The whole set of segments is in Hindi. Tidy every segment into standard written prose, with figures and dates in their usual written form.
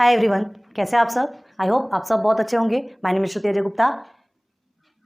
हाय एवरीवन, कैसे हैं आप सब। आई होप आप सब बहुत अच्छे होंगे। My name is Shruti Ajay Gupta.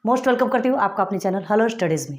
Most welcome करती हूँ आपका अपने चैनल हेलो स्टडीज़ में।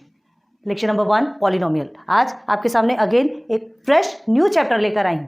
Lecture number 1 polynomial. आज आपके सामने अगेन एक फ्रेश न्यू चैप्टर लेकर आई हूँ।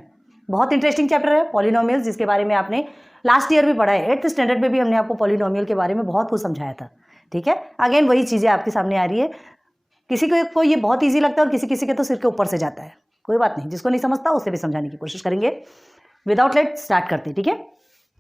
बहुत इंटरेस्टिंग चैप्टर है पॉलिनोमियल, जिसके बारे में आपने लास्ट ईयर भी पढ़ा है। 8th स्टैंडर्ड में भी हमने आपको पॉलिनोमियल के बारे में बहुत कुछ समझाया था। ठीक है, अगेन वही चीज़ें आपके सामने आ रही है। किसी को ये बहुत ईजी लगता है और किसी के तो सिर के ऊपर से जाता है। कोई बात नहीं, जिसको नहीं समझता उसे भी समझाने की कोशिश करेंगे। विदाउट लेट स्टार्ट करते हैं। ठीक है,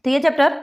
तो ये चैप्टर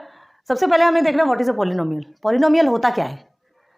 सबसे पहले हमें देखना what is a polynomial. Polynomial होता क्या है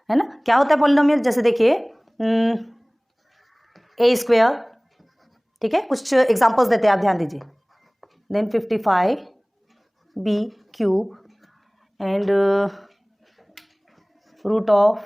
ना, क्या होता है पॉलिनोमियल। जैसे देखिए ए स्क्वेयर, ठीक है, कुछ एग्जांपल्स देते हैं, आप ध्यान दीजिए। Then 55 B cube and root of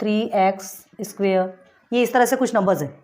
3x square. ये इस तरह से कुछ नंबर्स हैं।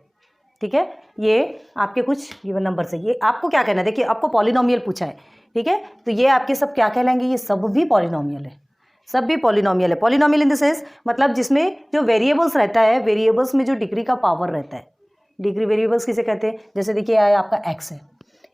ठीक है, ये आपके कुछ गिवन नंबर्स है। ये आपको क्या कहना है, देखिए आपको पॉलिनोमियल पूछा है। ठीक है, तो ये आपके सब क्या कहलाएंगे, ये सब भी पॉलिनोमियल है। सब भी पॉलिनोमियल है। पॉलिनोमियल इन द सेंस मतलब जिसमें जो वेरिएबल्स रहता है, वेरिएबल्स में जो डिग्री का पावर रहता है। डिग्री वेरिएबल्स किसे कहते हैं, जैसे देखिए आपका x है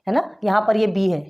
ना, यहाँ पर ये b है।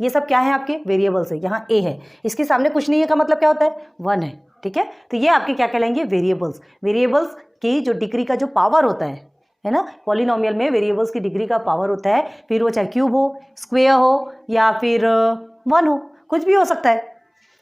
ये सब क्या है, आपके वेरिएबल्स है। यहाँ a है, इसके सामने कुछ नहीं है का मतलब क्या होता है, 1 है। ठीक है, तो ये आपके क्या कहलाएंगे, वेरिएबल्स। वेरिएबल्स की जो डिग्री का जो पावर होता है ना, पॉलिनोमियल में वेरिएबल्स की डिग्री का पावर होता है। फिर वो चाहे क्यूब हो, स्क्वायर हो या फिर 1 हो, कुछ भी हो सकता है,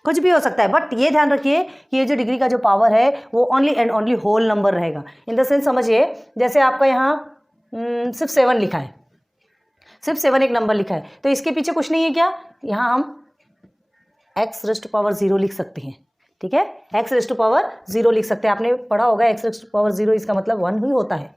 कुछ भी हो सकता है। बट ये ध्यान रखिए कि ये जो डिग्री का जो पावर है वो only and only whole number रहेगा। इन द सेंस समझिए, जैसे आपका यहाँ सिर्फ 7 लिखा है, सिर्फ 7 एक नंबर लिखा है, तो इसके पीछे कुछ नहीं है क्या, यहाँ हम x⁻0 लिख सकते हैं। ठीक है, x⁻0 लिख सकते हैं। आपने पढ़ा होगा x⁻0 इसका मतलब 1 ही होता है।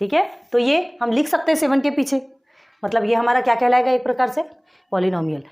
ठीक है, तो ये हम लिख सकते हैं 7 के पीछे, मतलब ये हमारा क्या कहलाएगा, एक प्रकार से पॉलिनोमियल।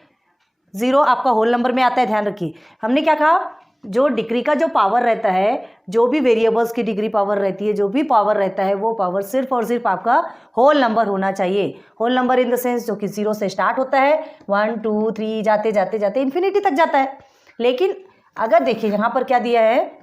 0 आपका होल नंबर में आता है। ध्यान रखिए, हमने क्या कहा, जो डिग्री का जो पावर रहता है, जो भी वेरिएबल्स की डिग्री पावर रहती है, जो भी पावर रहता है, वो पावर सिर्फ और सिर्फ आपका होल नंबर होना चाहिए। Whole number in the sense जो कि 0 से स्टार्ट होता है, 1 2 3 जाते जाते जाते इन्फिनिटी तक जाता है। लेकिन अगर देखिए यहाँ पर क्या दिया है,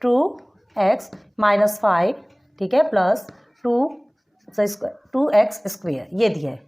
2x - 5, ठीक है, प्लस 2x स्क्वेयर, ये दिया है।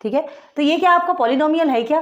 ठीक है, तो ये क्या आपका पॉलिनोमियल है, क्या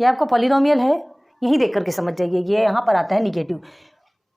ये आपका पॉलिनोमियल है, यही देख करके समझ जाइए। ये यहाँ पर आता है निगेटिव।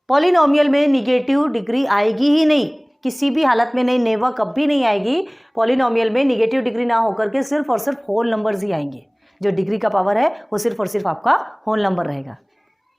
पॉलिनोमियल में निगेटिव डिग्री आएगी ही नहीं, किसी भी हालत में नहीं, नेवर, कभी नहीं आएगी। पॉलिनोमियल में निगेटिव डिग्री ना होकर के सिर्फ और सिर्फ होल नंबर्स ही आएंगे। जो डिग्री का पावर है वो सिर्फ और सिर्फ आपका होल नंबर रहेगा।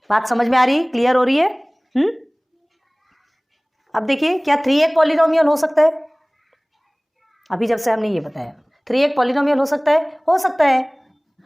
बात समझ में आ रही, क्लियर हो रही है। अब देखिए, क्या 3 एक पॉलिनोमियल हो सकता है। अभी जब से हमने ये बताया 3 एक पॉलिनोमियल हो सकता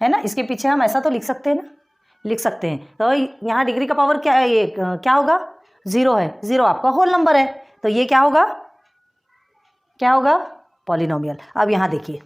है ना। इसके पीछे हम ऐसा तो लिख सकते हैं ना, लिख सकते हैं। तो यहाँ डिग्री का पावर क्या है, ये क्या होगा, 0 है। 0 आपका होल नंबर है, तो ये क्या होगा, क्या होगा, पॉलिनोमियल। अब यहाँ देखिए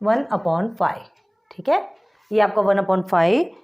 1/5, ठीक है, ये आपका 1/5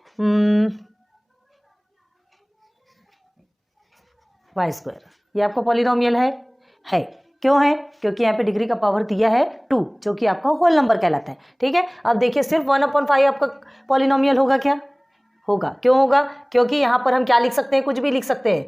y स्क्वायर, ये आपका पॉलिनोमियल है। क्यों है, क्योंकि यहाँ पे डिग्री का पावर दिया है 2, जो कि आपका होल नंबर कहलाता है। ठीक है, अब देखिए सिर्फ 1/5 आपका पॉलिनोमियल होगा, क्या होगा, क्यों होगा, क्योंकि यहाँ पर हम क्या लिख सकते हैं, कुछ भी लिख सकते हैं।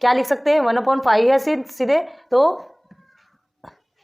क्या लिख सकते हैं, 1/5 है सीधे, तो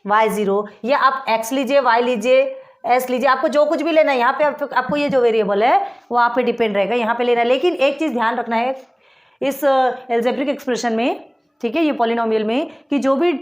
y0, या आप x लीजिए, y लीजिए, s लीजिए, आपको जो कुछ भी लेना है। यहाँ पे आपको ये जो वेरिएबल है वो आप पे डिपेंड रहेगा, यहाँ पे लेना है। लेकिन एक चीज़ ध्यान रखना है इस एल्जेब्रिक एक्सप्रेशन में, ठीक है, ये पॉलिनोमियल में, कि जो भी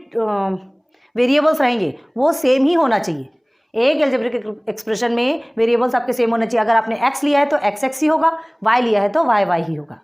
वेरिएबल्स रहेंगे वो सेम ही होना चाहिए। एक एल्जेब्रिक एक्सप्रेशन में वेरिएबल्स आपके सेम होना चाहिए। अगर आपने x लिया है तो x ही होगा, y लिया है तो y ही होगा।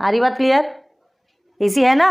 आ रही बात क्लियर, इजी है ना।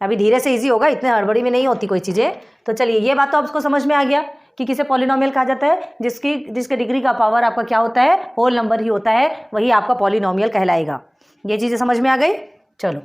अभी धीरे से इजी होगा, इतने हड़बड़ी में नहीं होती कोई चीज़ें। तो चलिए, ये बात तो आपको समझ में आ गया कि किसे पॉलिनोमियल कहा जाता है, जिसके डिग्री का पावर आपका क्या होता है, होल नंबर ही होता है, वही आपका पॉलिनोमियल कहलाएगा। ये चीज़ें समझ में आ गई। चलो,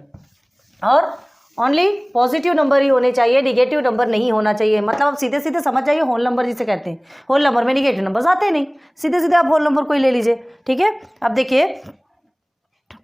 और ओनली पॉजिटिव नंबर ही होने चाहिए, निगेटिव नंबर नहीं होना चाहिए। मतलब आप सीधे सीधे समझ जाइए, होल नंबर जिसे कहते हैं। होल नंबर में निगेटिव नंबर्स आते हैं नहीं, सीधे सीधे आप होल नंबर कोई ले लीजिए। ठीक है, अब देखिए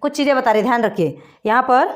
कुछ चीज़ें बता रहे, ध्यान रखिए। यहाँ पर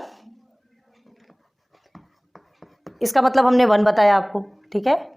इसका मतलब हमने 1 बताया आपको, ठीक है,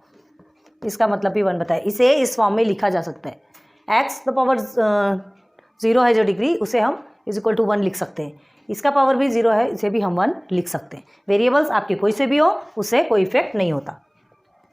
इसका मतलब भी 1 बताया। इसे इस फॉर्म में लिखा जा सकता है, x⁻0 है जो डिग्री, उसे हम = 1 लिख सकते हैं। इसका पावर भी 0 है, इसे भी हम 1 लिख सकते हैं। वेरिएबल्स आपके कोई से भी हो, उससे कोई इफेक्ट नहीं होता।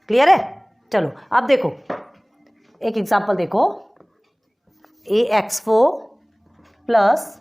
क्लियर है। चलो अब देखो, एक एग्जांपल देखो। ax4 प्लस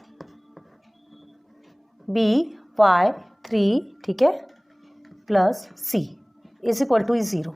by3, ठीक है, plus c is equal to 0।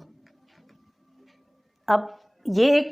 अब ये एक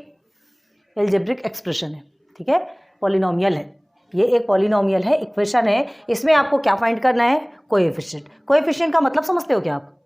एल्जेब्रिक एक्सप्रेशन है, ठीक है, पॉलिनोमियल है, ये एक पॉलिनोमियल है, इक्वेशन है। इसमें आपको क्या फाइंड करना है? कोएफिशिएंट। कोएफिशिएंट का मतलब समझते हो क्या आप?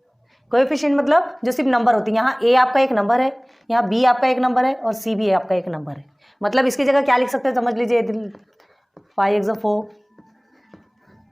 कोएफिशिएंट मतलब जो सिर्फ नंबर होती है। यहाँ a आपका एक नंबर है, यहाँ b आपका एक नंबर है और c भी आपका एक नंबर है। मतलब इसकी जगह क्या लिख सकते हैं समझ लीजिए, 5x4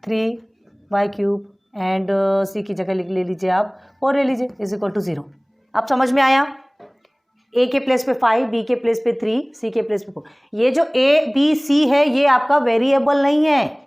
3y³ एंड c की जगह ले लीजिए आप 4 ले लीजिए इज इक्वल टू 0। अब समझ में आया? a के प्लेस पे 5, b के प्लेस पे 3, c के प्लेस पे 4। ये जो a b c है ये आपका वेरिएबल नहीं है,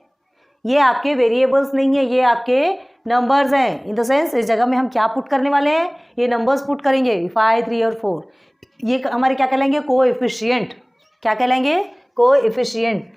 ये आपके वेरिएबल्स नहीं है, ये आपके नंबर्स हैं। इन द सेंस इस जगह में हम क्या पुट करने वाले हैं? ये नंबर्स पुट करेंगे 5, 3 और 4। ये हमारे क्या कहलाएंगे? कोएफिशिएंट। क्या कहलाएंगे? कोएफिशिएंट।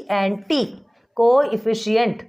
COEFFICIENT, coefficient.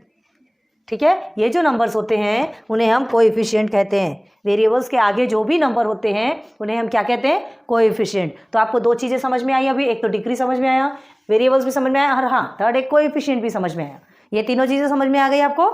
ठीक है, ये जो नंबर्स होते हैं उन्हें हम कोएफिशिएंट कहते हैं। वेरिएबल्स के आगे जो भी नंबर होते हैं उन्हें हम क्या कहते हैं? कोएफिशिएंट। तो आपको दो चीज़ें समझ में आई अभी, एक तो डिग्री समझ में आया, वेरिएबल्स भी समझ में आया, और हाँ थर्ड एक कोएफिशिएंट भी समझ में आया। ये तीनों चीज़ें समझ में आ गई आपको।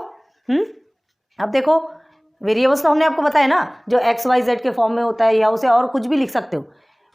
अब देखो वेरिएबल्स तो हमने आपको बताया ना, जो XYZ के फॉर्म में होता है, या उसे और कुछ भी लिख सकते हो,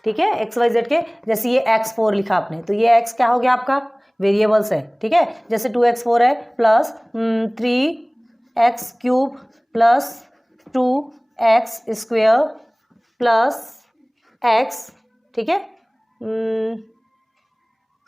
ठीक है, XYZ के। जैसे ये x4 लिखा आपने, तो ये x क्या हो गया आपका? वेरिएबल्स है, ठीक है। जैसे 2x4 है plus 3x³ plus 2x² plus x, ठीक है,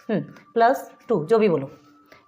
प्लस 2, जो भी बोलो।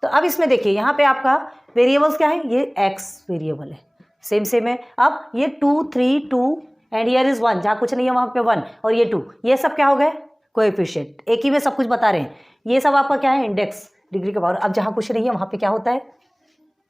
तो अब इसमें देखिए यहाँ पे आपका वेरिएबल्स क्या है? ये x वेरिएबल है, सेम है। अब ये 2, 3, 2 एंड हियर इज 1, जहाँ कुछ नहीं है वहाँ पे 1 और ये 2, ये सब क्या हो गए? कोएफिशिएंट। एक ही में सब कुछ बता रहे हैं। ये सब आपका क्या है? इंडेक्स, डिग्री का पावर। अब जहाँ कुछ नहीं है वहाँ पे क्या होता है?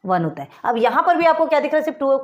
1 होता है। अब यहाँ पर भी आपको क्या दिख रहा है? सिर्फ 2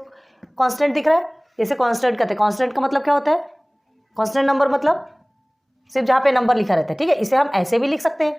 कांस्टेंट दिख रहा है। इसे कांस्टेंट कहते हैं। कांस्टेंट का मतलब क्या होता है? कांस्टेंट नंबर मतलब सिर्फ जहाँ पे नंबर लिखा रहता है, ठीक है। इसे हम ऐसे भी लिख सकते हैं,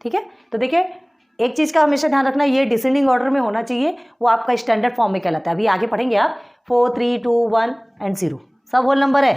ठीक है। तो देखिए एक चीज़ का हमेशा ध्यान रखना, ये डिसेंडिंग ऑर्डर में होना चाहिए, वो आपका स्टैंडर्ड फॉर्म में कहलाता है। अभी आगे पढ़ेंगे आप। 4, 3, 2, 1 एंड 0 सब होल नंबर है।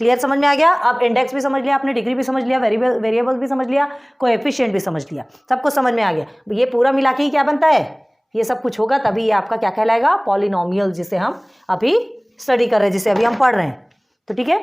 क्लियर? समझ में आ गया? अब इंडेक्स भी समझ लिया आपने, डिग्री भी समझ लिया, वेरिएबल भी समझ लिया, कोएफिशिएंट भी समझ लिया, सब कुछ समझ में आ गया। ये पूरा मिला के ही क्या बनता है? ये सब कुछ होगा तभी ये आपका क्या कहलाएगा? पॉलिनोमियल, जिसे हम अभी स्टडी कर रहे हैं, जिसे अभी हम पढ़ रहे हैं। तो ठीक है,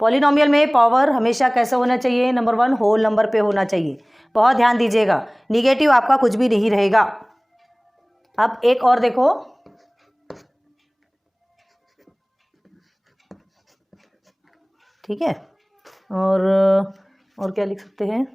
पॉलिनोमियल में पावर हमेशा कैसे होना चाहिए? नंबर 1 होल नंबर पे होना चाहिए। बहुत ध्यान दीजिएगा, निगेटिव आपका कुछ भी नहीं रहेगा। अब एक और देखो, ठीक है, और क्या लिख सकते हैं?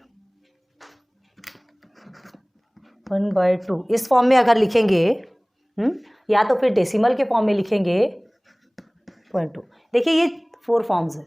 1/2 इस फॉर्म में अगर लिखेंगे, या तो फिर डेसिमल के फॉर्म में लिखेंगे 0.2। देखिए ये 4 फॉर्म्स है,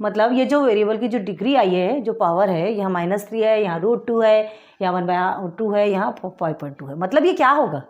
मतलब ये जो वेरिएबल की जो डिग्री आई है, जो पावर है, यहाँ -3 है, यहाँ √2 है, यहाँ 1/2 है, यहाँ 5.2 है। मतलब ये क्या होगा?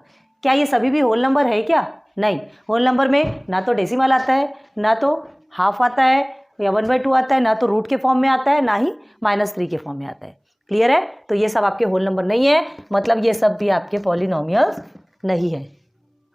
क्या ये सभी भी होल नंबर है क्या? नहीं, होल नंबर में ना तो डेसिमल आता है, ना तो हाफ आता है, या 1/2 आता है, ना तो रूट के फॉर्म में आता है, ना ही -3 के फॉर्म में आता है। क्लियर है? तो ये सब आपके होल नंबर नहीं है, मतलब ये सब भी आपके पॉलिनोमियल्स नहीं है।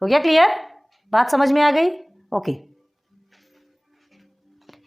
हो गया क्लियर? बात समझ में आ गई? ओके,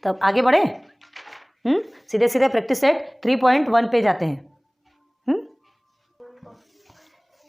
तब आगे बढ़े। सीधे सीधे प्रैक्टिस सेट 3.1 पे जाते हैं।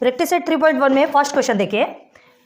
प्रैक्टिस सेट 3.1 में फर्स्ट क्वेश्चन देखिए,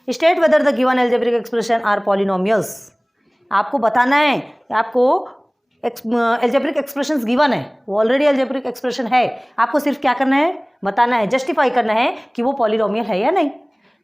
state whether the given algebraic expression are polynomials. आपको बताना है, आपको एल्जेब्रिक एक्सप्रेशंस गिवन है, वो ऑलरेडी एल्जेब्रिक एक्सप्रेशन है, आपको सिर्फ क्या करना है? बताना है, जस्टिफाई करना है कि वो पॉलिनोमियल है या नहीं।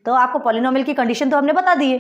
तो आपको पॉलिनोमियल की कंडीशन तो हमने बता दी है।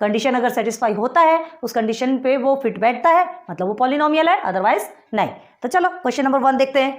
कंडीशन अगर सेटिस्फाई होता है, उस कंडीशन पे वो फिट बैठता है, मतलब वो पॉलिनोमियल है, अदरवाइज नहीं। तो चलो क्वेश्चन नंबर 1 देखते हैं।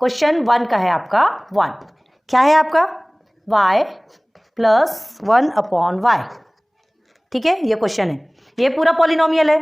क्वेश्चन 1 का है आपका 1, क्या है आपका? y + 1/y, ठीक है, ये क्वेश्चन है। ये पूरा पॉलिनोमियल है,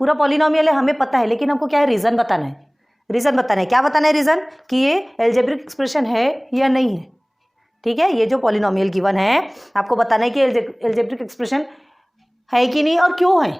पूरा पॉलिनोमियल है, हमें पता है, लेकिन हमको क्या है? रीज़न बताना है। रीज़न बताना है, क्या बताना है? रीज़न कि ये एल्जेब्रिक एक्सप्रेशन है या नहीं है। ठीक है, ये जो पॉलिनोमियल गिवन है, आपको बताना है कि एल्जेब्रिक एक्सप्रेशन है कि नहीं, और क्यों है,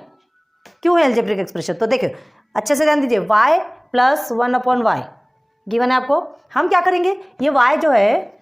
क्यों है एल्जेब्रिक एक्सप्रेशन। तो देखिए अच्छे से ध्यान दीजिए, y + 1/y गिवन है आपको। हम क्या करेंगे? ये y जो है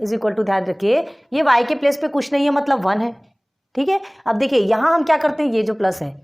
= ध्यान रखिए, ये y के प्लेस पे कुछ नहीं है, मतलब 1 है, ठीक है। अब देखिए यहाँ हम क्या करते हैं, ये जो प्लस है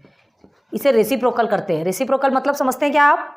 इसे रेसिप्रोकल करते हैं। रेसिप्रोकल मतलब समझते हैं क्या आप?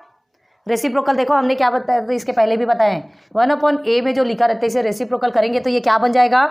रेसिप्रोकल देखो हमने क्या बताया, तो इसके पहले भी बताए हैं, 1/a में जो लिखा रहता है इसे रेसिप्रोकल करेंगे तो ये क्या बन जाएगा,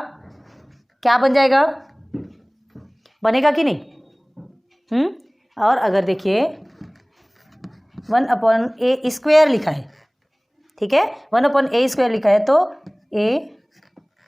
क्या बन जाएगा, बनेगा कि नहीं? और अगर देखिए 1/a² लिखा है, ठीक है, 1/a² लिखा है तो a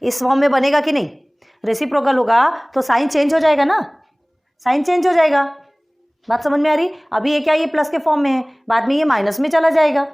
इस फॉर्म में बनेगा कि नहीं? रेसिप्रोकल होगा तो साइन चेंज हो जाएगा ना, साइन चेंज हो जाएगा। बात समझ में आ रही? अभी ये क्या, ये प्लस के फॉर्म में है, बाद में ये माइनस में चला जाएगा,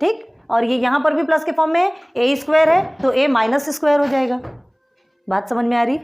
ठीक। और ये यहाँ पर भी प्लस के फॉर्म में है, a² है तो a -² हो जाएगा। बात समझ में आ रही?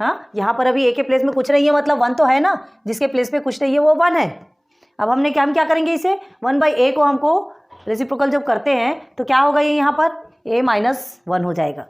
हाँ, यहाँ पर अभी a के प्लेस में कुछ नहीं है, मतलब 1 तो है ना, जिसके प्लेस पे कुछ नहीं है वो 1 है। अब हम क्या करेंगे इसे, 1/a को हमको रेसिप्रोकल जब करते हैं तो क्या होगा, ये यहाँ पर a -1 हो जाएगा,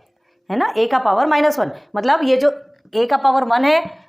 है ना, a का पावर -1, मतलब ये जो a का पावर 1 है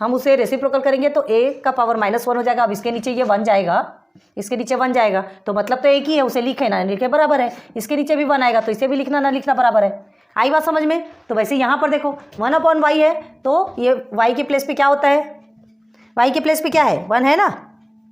हम उसे रेसिप्रोकल करेंगे तो a का पावर -1 हो जाएगा। अब इसके नीचे ये 1 जाएगा, इसके नीचे 1 जाएगा, तो मतलब तो एक ही है, उसे लिखे ना लिखे बराबर है। इसके नीचे भी 1 आएगा तो इसे भी लिखना ना लिखना बराबर है। आई बात समझ में? तो वैसे यहाँ पर देखो 1/y है तो ये y के प्लेस पे क्या होता है, y के प्लेस पे क्या है, 1 है ना,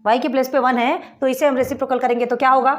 y के प्लेस पे 1 है तो इसे हम रेसिप्रोकल करेंगे तो क्या होगा,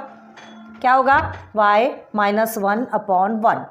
क्या होगा, y -1/1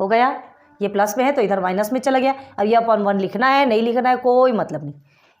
हो गया। ये प्लस में है तो इधर माइनस में चला गया। अब ये /1 लिखना है नहीं लिखना है कोई मतलब नहीं,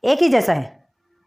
एक ही जैसा है,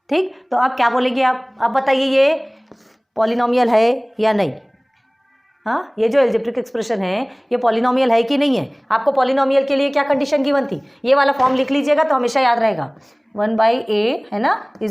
ठीक। तो अब क्या बोलेंगे आप बताइए ये पॉलिनोमियल है या नहीं? हाँ, ये जो एल्जेब्रिक एक्सप्रेशन है ये पॉलिनोमियल है कि नहीं है? आपको पॉलिनोमियल के लिए क्या कंडीशन गिवन थी, ये वाला फॉर्म लिख लीजिएगा तो हमेशा याद रहेगा, 1/a है ना =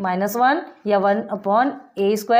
-1 या 1/a² =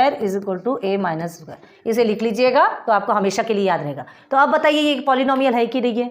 a-², इसे लिख लीजिएगा तो आपको हमेशा के लिए याद रहेगा। तो अब बताइए ये पॉलिनोमियल है कि नहीं है?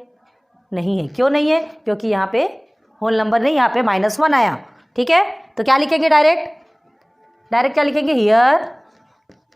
नहीं है। क्यों नहीं है? क्योंकि यहाँ पे होल नंबर नहीं, यहाँ पे -1 आया, ठीक है। तो क्या लिखेंगे, डायरेक्ट क्या लिखेंगे, हियर,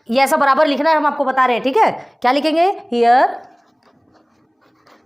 ये ऐसा बराबर लिखना है, हम आपको बता रहे हैं, ठीक है। क्या लिखेंगे, here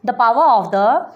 the power of the,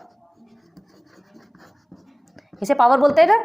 इसे पावर बोलते हैं ना,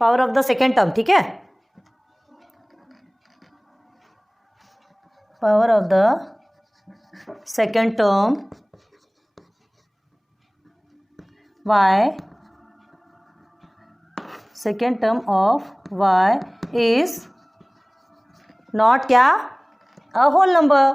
power of the second term, ठीक है, power of the second term y, second term of y is not क्या, अ होल नंबर,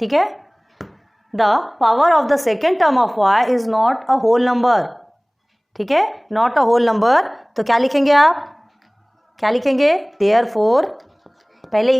ठीक है। The power of the second term of y is not a whole number, ठीक है, नॉट अ होल नंबर। तो क्या लिखेंगे आप, क्या लिखेंगे, देयरफॉर, पहले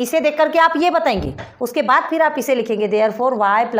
इसे देख करके आप ये बताएंगे, उसके बाद फिर आप इसे लिखेंगे, therefore y +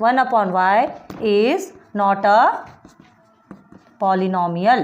1/y is not a polynomial.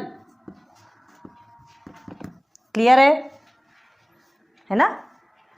Clear है ना?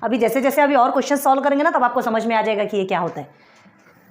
अभी जैसे जैसे अभी और क्वेश्चन सॉल्व करेंगे ना तब आपको समझ में आ जाएगा कि ये क्या होता है,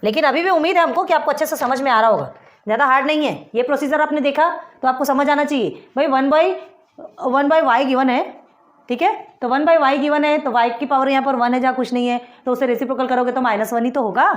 लेकिन अभी भी उम्मीद है हमको कि आपको अच्छे से समझ में आ रहा होगा, ज़्यादा हार्ड नहीं है। ये प्रोसीजर आपने देखा तो आपको समझ आना चाहिए भाई, 1/y गिवन है, ठीक है, तो 1/y गिवन है तो y की पावर यहाँ पर 1 है, जहाँ कुछ नहीं है तो उसे रेसिप्रोकल करोगे तो -1 ही तो होगा,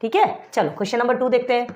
ठीक है। चलो क्वेश्चन नंबर 2 देखते हैं,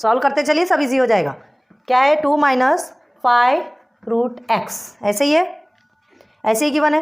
सॉल्व करते चलिए, सब इजी हो जाएगा। क्या है, 2 - 5√x, ऐसे ही है, ऐसे ही गिवन है।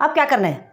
अब क्या करना है,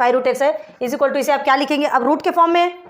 5√x है = इसे आप क्या लिखेंगे, अब रूट के फॉर्म में,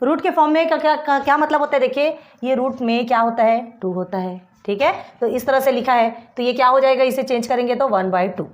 रूट के फॉर्म में क्या मतलब होता है, देखिए ये रूट में क्या होता है, 2 होता है, ठीक है। तो इस तरह से लिखा है तो ये क्या हो जाएगा, इसे चेंज करेंगे तो 1/2।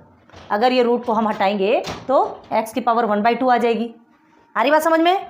अगर ये रूट को हम हटाएंगे तो x की पावर 1/2 आ जाएगी। आ रही बात समझ में?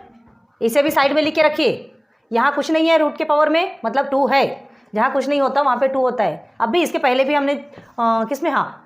इसे भी साइड में लिख के रखिए, यहाँ कुछ नहीं है रूट के पावर में, मतलब 2 है, जहाँ कुछ नहीं होता वहाँ पे 2 होता है। अब भी इसके पहले भी हमने किस में, हाँ,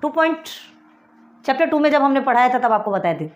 चैप्टर 2 में जब हमने पढ़ाया था तब आपको बताए थे।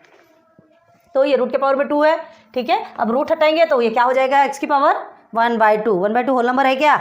तो ये रूट के पावर में 2 है, ठीक है। अब रूट हटाएंगे तो ये क्या हो जाएगा, x की पावर 1/2। 1/2 होल नंबर है क्या?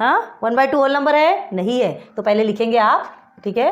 हाँ, 1/2 होल नंबर है, नहीं है, तो पहले लिखेंगे आप, ठीक है,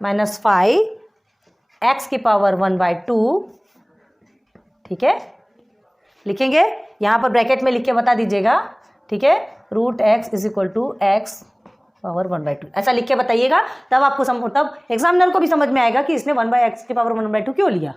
-5 x की पावर 1/2, ठीक है, लिखेंगे, यहाँ पर ब्रैकेट में लिख के बता दीजिएगा, ठीक है, √x = x पावर 1/2, ऐसा लिख के बताइएगा, तब आपको तब एग्जामिनर को भी समझ में आएगा कि इसने 1/x की पावर 1/2 क्यों लिया।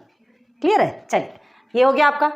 क्लियर है? चलिए, ये हो गया आपका,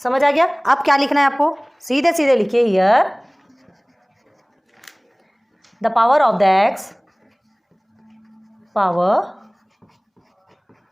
समझ आ गया। अब क्या लिखना है आपको, सीधे सीधे लिखिए, here the power of the x, power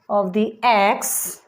of the x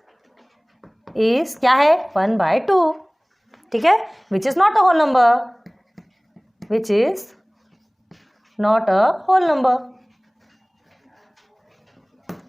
is क्या है 1/2, ठीक है, which is not a whole number, which is not a whole number.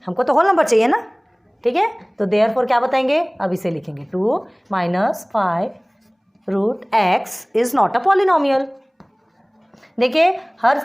हमको तो होल नंबर चाहिए ना, ठीक है। तो देयरफॉर क्या बताएंगे, अब इसे लिखेंगे 2 - 5√x is not a polynomial. देखिए हर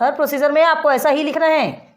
प्रोसीजर में आपको ऐसा ही लिखना है,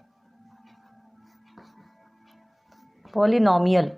पॉलिनोमियल।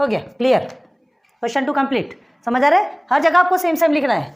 हो गया क्लियर, क्वेश्चन 2 कंप्लीट। समझ आ रहा है, हर जगह आपको सेम सेम लिखना है।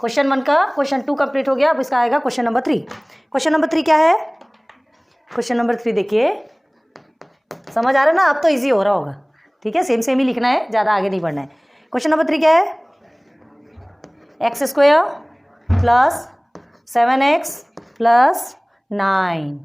क्वेश्चन 1 का क्वेश्चन 2 कंप्लीट हो गया, अब इसका आएगा क्वेश्चन नंबर 3। क्वेश्चन नंबर 3 क्या है, क्वेश्चन नंबर 3 देखिए, समझ आ रहा है ना, अब तो इजी हो रहा होगा, ठीक है, सेम सेम ही लिखना है, ज़्यादा आगे नहीं बढ़ना है। क्वेश्चन नंबर 3 क्या है, x² + 7x + 9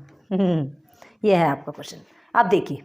ये है आपका क्वेश्चन। अब देखिए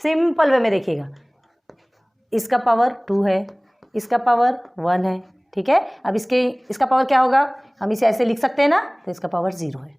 सिंपल वे में देखिएगा, इसका पावर 2 है, इसका पावर 1 है, ठीक है। अब इसका पावर क्या होगा, हम इसे ऐसे लिख सकते हैं ना, तो इसका पावर 0 है,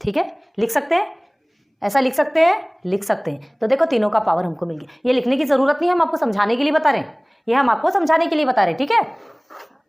ठीक है, लिख सकते हैं, ऐसा लिख सकते हैं, लिख सकते हैं। तो देखो तीनों का पावर हमको मिल गया। ये लिखने की ज़रूरत नहीं है, हम आपको समझाने के लिए बता रहे हैं, ये हम आपको समझाने के लिए बता रहे हैं, ठीक है।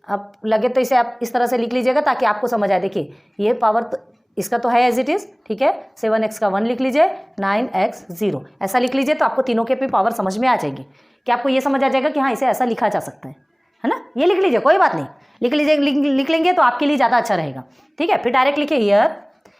अब लगे तो इसे आप इस तरह से लिख लीजिएगा ताकि आपको समझ आए। देखिए ये पावर तो इसका तो है एज इट इज़, ठीक है, 7x का 1 लिख लीजिए, 9x 0 ऐसा लिख लीजिए, तो आपको तीनों के भी पावर समझ में आ जाएगी, कि आपको ये समझ आ जाएगा कि हाँ इसे ऐसा लिखा जा सकता है ना। ये लिख लीजिए, कोई बात नहीं, लिख लीजिए, लिख लेंगे तो आपके लिए ज़्यादा अच्छा रहेगा, ठीक है। फिर डायरेक्ट लिखिए हियर।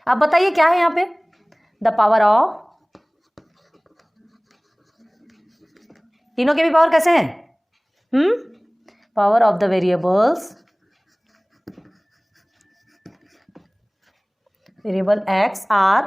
अब बताइए क्या है यहाँ पे, द पावर ऑफ, तीनों के भी पावर कैसे हैं, power of the variables, variable x are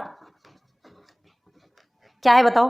क्या है बताओ,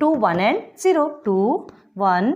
2 1 एंड 0, 2 1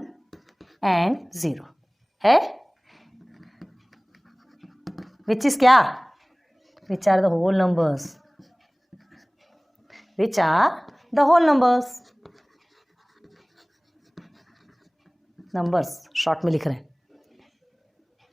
एंड 0 है, विच इज क्या, which are the whole numbers, which are the whole numbers, numbers short में लिख रहे हैं,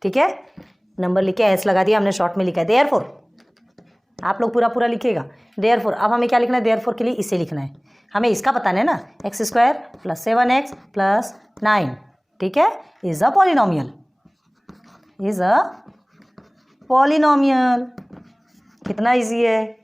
ठीक है, नंबर लिखे एस लगा दिया हमने, शॉर्ट में लिखा है देयरफॉर, आप लोग पूरा पूरा लिखिएगा देयरफॉर। अब हमें क्या लिखना है, देयरफॉर के लिए इसे लिखना है, हमें इसका पता है ना, x² + 7x + 9, ठीक है, is a polynomial, is a polynomial. कितना इजी है,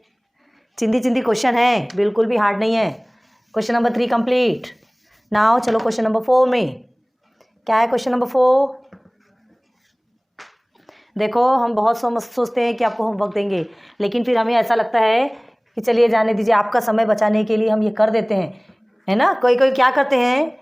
चिंदी चिंदी क्वेश्चन है, बिल्कुल भी हार्ड नहीं है। Question number 3 complete. नाउ चलो क्वेश्चन नंबर 4 में, क्या है क्वेश्चन नंबर 4, देखो हम बहुत सोचते हैं कि आपको होमवर्क देंगे, लेकिन फिर हमें ऐसा लगता है कि चलिए जाने दीजिए, आपका समय बचाने के लिए हम ये कर देते हैं, है ना। कोई कोई क्या करते हैं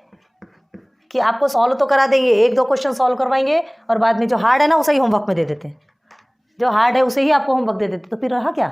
कि आपको सॉल्व तो करा देंगे, 1-2 क्वेश्चन सॉल्व करवाएंगे और बाद में जो हार्ड है ना उसे ही होमवर्क में दे देते हैं, जो हार्ड है उसे ही आपको होमवर्क दे देते, तो फिर रहा क्या,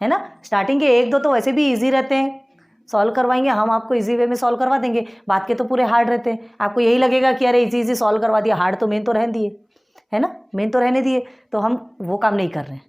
है ना। स्टार्टिंग के 1-2 तो वैसे भी ईजी रहते हैं, सॉल्व करवाएंगे हम, आपको इजी वे में सॉल्व करवा देंगे, बाद के तो पूरे हार्ड रहते हैं। आपको यही लगेगा कि अरे इजी सॉल्व करवा दिया, हार्ड तो मेन तो रहने दिए, है ना, मेन तो रहने दिए। तो हम वो काम नहीं कर रहे हैं,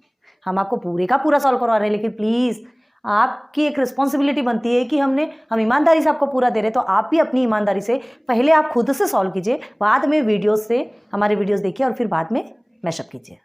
हम आपको पूरे का पूरा सॉल्व करवा रहे हैं, लेकिन प्लीज़ आपकी एक रिस्पॉन्सिबिलिटी बनती है कि हम ईमानदारी से आपको पूरा दे रहे हैं, तो आप भी अपनी ईमानदारी से पहले आप खुद से सॉल्व कीजिए, बाद में वीडियोस से हमारे वीडियोस देखिए और फिर बाद में मैशअप कीजिए,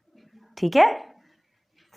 ठीक है।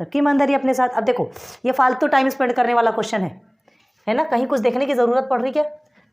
सबकी ईमानदारी अपने साथ। अब देखो ये फालतू टाइम स्पेंड करने वाला क्वेश्चन है ना, कहीं कुछ देखने की ज़रूरत पड़ रही क्या,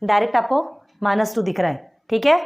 डायरेक्ट आपको -2 दिख रहा है, ठीक है।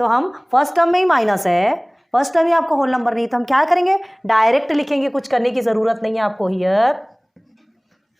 तो हम फर्स्ट टर्म में ही माइनस है, फर्स्ट टर्म ही आपको होल नंबर नहीं, तो हम क्या करेंगे, डायरेक्ट लिखेंगे, कुछ करने की ज़रूरत नहीं है आपको। हियर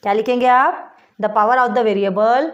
क्या लिखेंगे आप, the power of the variable,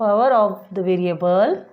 power of the variable,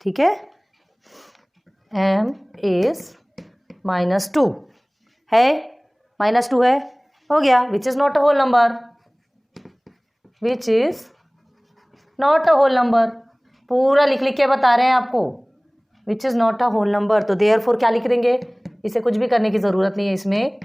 ठीक है, m इज -2 है, -2 है, हो गया, which is not a whole number, which is not a whole number, पूरा लिख लिख के बता रहे हैं आपको, which is not a whole number. तो देयरफॉर क्या लिख देंगे, इसे कुछ भी करने की ज़रूरत नहीं है, इसमें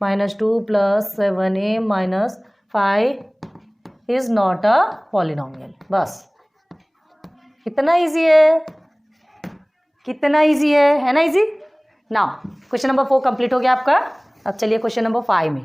-2 + 7a - 5 is not a polynomial, बस कितना इजी है, कितना इजी है ना, easy. Now question number 4 complete हो गया आपका। अब चलिए क्वेश्चन नंबर 5 में।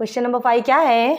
क्वेश्चन नंबर 5 क्या है,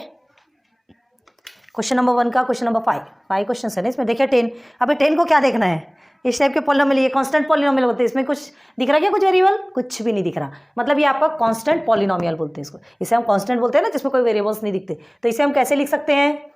क्वेश्चन नंबर 1 का क्वेश्चन नंबर 5 क्वेश्चन है ना इसमें। देखिए 10, अभी 10 को क्या देखना है, इस टाइप के पॉलिनोमियल, ये कांस्टेंट पॉलिनोमियल बोलते हैं। इसमें कुछ दिख रहा है क्या, कुछ वेरिएबल? कुछ भी नहीं दिख रहा, मतलब ये आपका कांस्टेंट पॉलिनोमियल बोलते हैं इसको। इसे हम कांस्टेंट बोलते हैं ना, जिसमें कोई वेरिएबल्स नहीं दिखते। तो इसे हम कैसे लिख सकते हैं,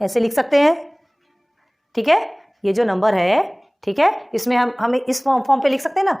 ऐसे लिख सकते हैं, ठीक है। ये जो नंबर है, ठीक है, इसमें हमें इस फॉर्म पे लिख सकते हैं ना,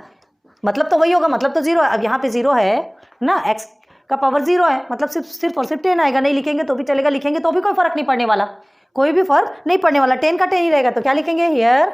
मतलब तो वही होगा, मतलब तो 0 है। अब यहाँ पे 0 है ना, x का पावर 0 है, मतलब सिर्फ और सिर्फ 10 आएगा। नहीं लिखेंगे तो भी चलेगा, लिखेंगे तो भी कोई फर्क नहीं पड़ने वाला, कोई भी फर्क नहीं पड़ने वाला, 10 का 10 ही रहेगा। तो क्या लिखेंगे, here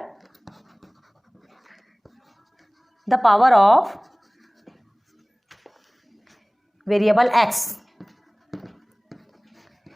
the power of variable x,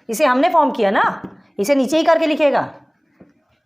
इसे हमने फॉर्म किया ना, इसे नीचे ही करके लिखेगा,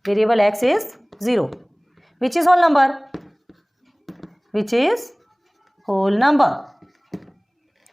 variable x is 0 which is whole number, which is whole number.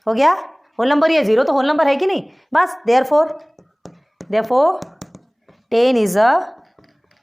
हो गया, होल नंबर, ये 0 तो होल नंबर है कि नहीं, बस। देयरफॉर 10 इज अ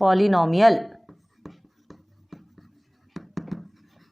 पॉलिनोमियल,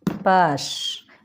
बस।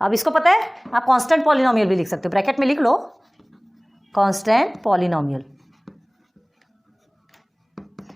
अब इसको पता है, आप कांस्टेंट पॉलिनोमियल भी लिख सकते हो, ब्रैकेट में लिख लो कांस्टेंट पॉलिनोमियल।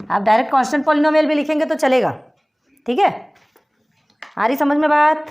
आप डायरेक्ट कांस्टेंट पॉलिनोमियल भी लिखेंगे तो चलेगा, ठीक है। आ रही समझ में बात?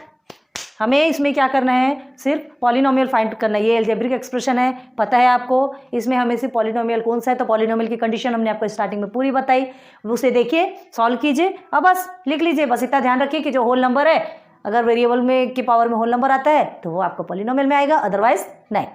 हमें इसमें क्या करना है, सिर्फ पॉलिनोमियल फाइंड करना है। ये एल्जेब्रिक एक्सप्रेशन है, पता है आपको, इसमें हमें सिर्फ पॉलिनोमियल कौन सा है, तो पॉलिनोमियल की कंडीशन हमने आपको स्टार्टिंग में पूरी बताई, उसे देखिए, सॉल्व कीजिए, अब बस लिख लीजिए। बस इतना ध्यान रखिए कि जो होल नंबर है, अगर वेरिएबल में की पावर में होल नंबर आता है तो वो आपको पॉलिनोमियल में आएगा, अदरवाइज नहीं,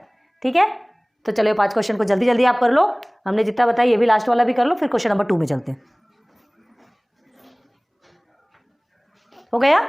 ठीक है। तो चलो 5 क्वेश्चन को जल्दी जल्दी आप कर लो, हमने जितना बताया ये भी लास्ट वाला भी कर लो, फिर क्वेश्चन नंबर 2 में चलते हैं। हो गया,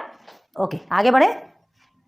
ओके, आगे बढ़े,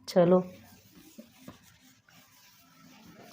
चलो।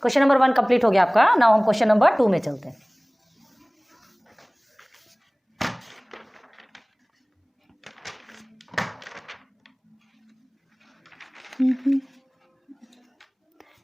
क्वेश्चन नंबर 1 कंप्लीट हो गया आपका। नाउ हम क्वेश्चन नंबर 2 में चलते हैं।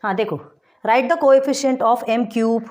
हाँ देखो, right the coefficient of m cube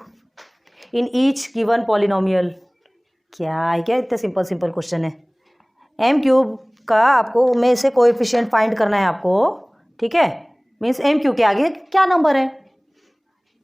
in each given polynomial. क्या है, क्या इतना सिंपल क्वेश्चन है। m क्यूब का आपको में से कोएफिशिएंट फाइंड करना है आपको, ठीक है। मीन्स m क्यूब के आगे क्या नंबर है,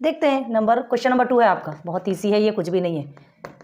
देखते हैं। नंबर क्वेश्चन नंबर 2 है आपका, बहुत ईजी है ये, कुछ भी नहीं है,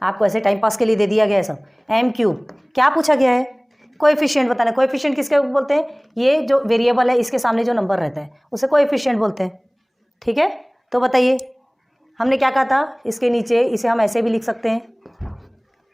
आपको ऐसे टाइम पास के लिए दे दिया गया है सब। m क्यूब क्या पूछा गया है, कोएफिशिएंट बताना। कोएफिशिएंट किसके बोलते हैं, ये जो वेरिएबल है इसके सामने जो नंबर रहता है उसे कोएफिशिएंट बोलते हैं, ठीक है। तो बताइए, हमने क्या कहा था, इसके नीचे इसे हम ऐसे भी लिख सकते हैं,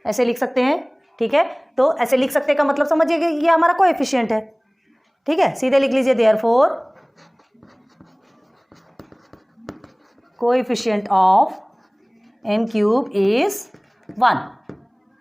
ऐसे लिख सकते हैं, ठीक है। तो ऐसे लिख सकते का मतलब समझिए कि ये हमारा कोएफिशिएंट है, ठीक है। सीधे लिख लीजिए, therefore coefficient of m cube is 1,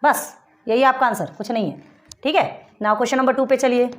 बस यही आपका आंसर, कुछ नहीं है, ठीक है। नाउ क्वेश्चन नंबर 2 पे चलिए,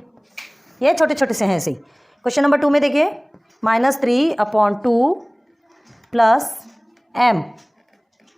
ये छोटे छोटे से हैं ऐसे ही। क्वेश्चन नंबर 2 में देखिए, -3/2 plus m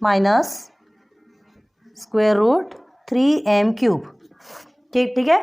minus square root 3m cube, ठीक है।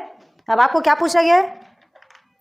अब आपको क्या पूछा गया है,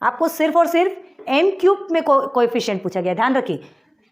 आपको सिर्फ और सिर्फ m क्यूब में कोएफिशिएंट पूछा गया है, ध्यान रखिए।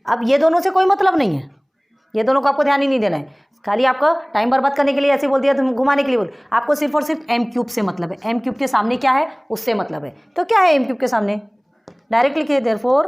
अब ये दोनों से कोई मतलब नहीं है, ये दोनों को आपको ध्यान ही नहीं देना है, खाली आपका टाइम बर्बाद करने के लिए ऐसे बोल दिया, तुम घुमाने के लिए बोल। आपको सिर्फ और सिर्फ m क्यूब से मतलब है, m क्यूब के सामने क्या है उससे मतलब है। तो क्या है m क्यूब के सामने, डायरेक्ट लिखिए, therefore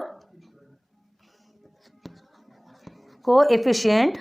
coefficient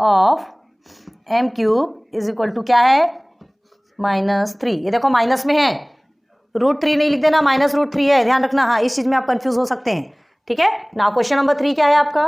of m cube is equal to क्या है, -3। ये देखो माइनस में है, √3 नहीं लिख देना, -√3 है, ध्यान रखना। हाँ, इस चीज में आप कंफ्यूज हो सकते हैं, ठीक है ना। क्वेश्चन नंबर 3 क्या है आपका,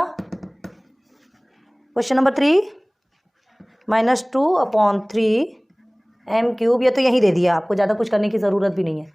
क्वेश्चन नंबर 3 -2/3 m क्यूब, ये तो यही दे दिया आपको, ज़्यादा कुछ करने की ज़रूरत भी नहीं है,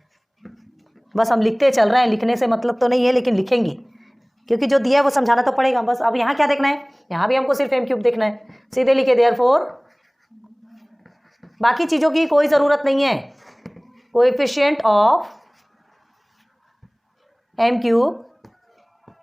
बस हम लिखते चल रहे हैं, लिखने से मतलब तो नहीं है, लेकिन लिखेंगे क्योंकि जो दिया है वो समझाना तो पड़ेगा बस। अब यहाँ क्या देखना है, यहाँ भी हमको सिर्फ m क्यूब देखना है, सीधे लिखे, देयरफॉर बाकी चीज़ों की कोई ज़रूरत नहीं है। Coefficient of m cube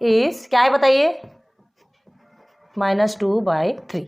is क्या है बताइए, -2/3।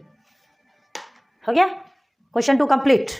हो गया, क्वेश्चन 2 कंप्लीट।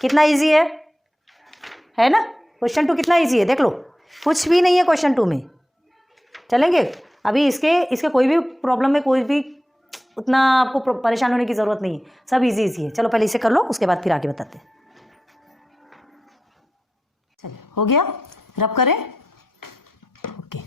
कितना इजी है ना, क्वेश्चन 2 कितना इजी है, देख लो, कुछ भी नहीं है क्वेश्चन 2 में। चलेंगे अभी, इसके कोई भी प्रॉब्लम में कोई भी उतना आपको परेशान होने की ज़रूरत नहीं है, सब इजी है। चलो पहले इसे कर लो, उसके बाद फिर आगे बताते हैं। चलिए, हो गया, रब करें, okay.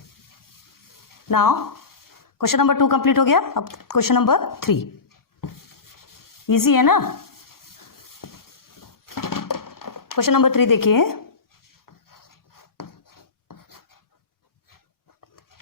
Now question number 2 complete हो गया। अब क्वेश्चन नंबर 3, इजी है ना। क्वेश्चन नंबर 3 देखिए,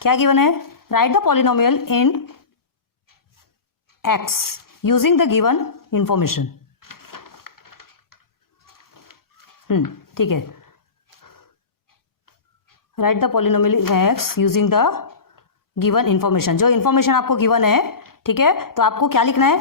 क्या गिवन है? Right the polynomial in x using the given information. ठीक है, right the polynomial in x using the given information. जो इंफॉर्मेशन आपको गिवन है, ठीक है, तो आपको क्या लिखना है?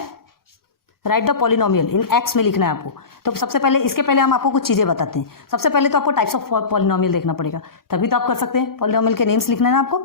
Right the polynomial in x में लिखना है आपको। तो सबसे पहले, इसके पहले हम आपको कुछ चीज़ें बताते हैं। सबसे पहले तो आपको टाइप्स ऑफ पॉलिनोमियल देखना पड़ेगा, तभी तो आप कर सकते हैं। पॉलिनोमियल के नेम्स लिखना है ना आपको,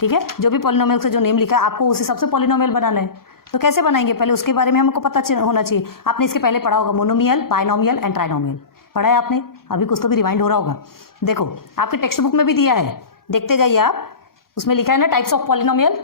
ठीक है। जो भी पॉलिनोमियल से जो नेम लिखा है आपको उस हिसाब से पॉलिनोमियल बनाना है। तो कैसे बनाएंगे, पहले उसके बारे में हमको पता होना चाहिए। आपने इसके पहले पढ़ा होगा मोनोमियल, बाइनोमियल एंड ट्राइनोमियल, पढ़ा है आपने? अभी कुछ तो भी रिवाइंड हो रहा होगा। देखो आपके टेक्स्ट बुक में भी दिया है, देखते जाइए आप। उसमें लिखा है ना टाइप्स ऑफ पॉलिनोमियल,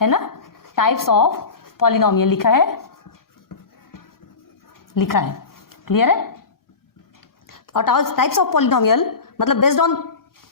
है ना, टाइप्स ऑफ पॉलिनोमियल लिखा है, क्लियर है। और टाइप्स ऑफ पॉलिनोमियल मतलब based on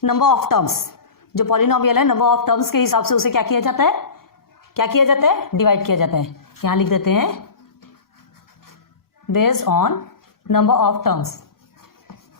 number of terms. जो पॉलिनोमियल है नंबर ऑफ टर्म्स के हिसाब से उसे क्या किया जाता है, डिवाइड किया जाता है। यहां लिख देते हैं based on number of terms.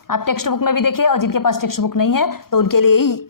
आप टेक्स्ट बुक में भी देखिए, और जिनके पास टेक्स्ट बुक नहीं है तो उनके लिए ही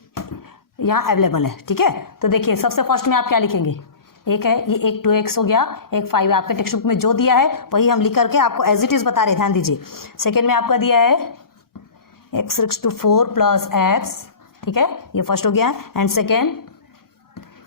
यहाँ अवेलेबल है, ठीक है। तो देखिए सबसे फर्स्ट में आप क्या लिखेंगे? एक है ये, एक 2x हो गया, एक 5 है। आपके टेक्स्ट बुक में जो दिया है वही हम लिख करके आपको एज इट इज बता रहे, ध्यान दीजिए। सेकेंड में आपका दिया है x raised to 4 plus x, ठीक है, ये फर्स्ट हो गया। And second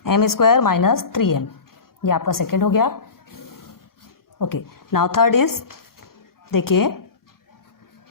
m² minus 3m, ये आपका सेकेंड हो गया। ओके, नाउ थर्ड इज, देखिए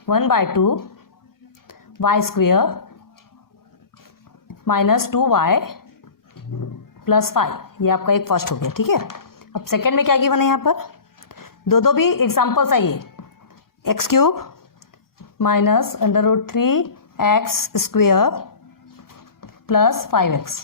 1/2 y² माइनस 2y प्लस 5, ये आपका एक फर्स्ट हो गया, ठीक है। अब सेकेंड में क्या गिवन है यहाँ पर? दो भी एग्जाम्पल्स है ये, x³ minus √3x² plus 5x।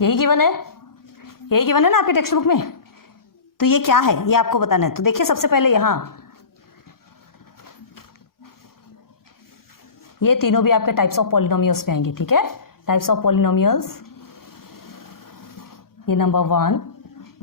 यही गिवन है, ना आपके टेक्स्ट बुक में। तो ये क्या है, ये आपको बताना है। तो देखिए सबसे पहले यहाँ ये तीनों भी आपके टाइप्स ऑफ पॉलिनोमियल्स में आएंगे, ठीक है। टाइप्स ऑफ पॉलिनोमियल्स, ये नंबर 1,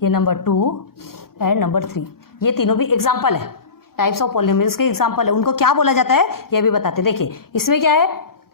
ये नंबर 2 एंड नंबर 3, ये तीनों भी एग्जाम्पल है, टाइप्स ऑफ पॉलिनोमियल्स के एग्जाम्पल है। उनको क्या बोला जाता है ये भी बताते। देखिए इसमें क्या है,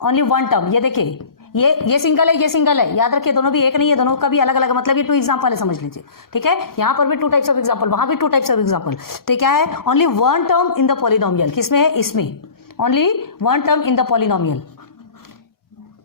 ओनली वन टर्म। ये देखिए ये सिंगल है, ये सिंगल है, याद रखिए दोनों भी एक नहीं है, दोनों का भी अलग अलग, मतलब ये 2 एग्जाम्पल है, समझ लीजिए, ठीक है। यहाँ पर भी 2 टाइप्स ऑफ एग्जाम्पल, वहां भी 2 टाइप्स ऑफ एग्जाम्पल। तो क्या है, only one term in the polynomial. किसमें है? इसमें only one term in the polynomial,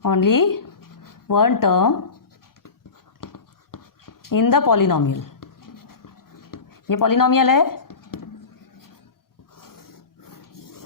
only one term in the polynomial. ये पॉलिनोमियल है,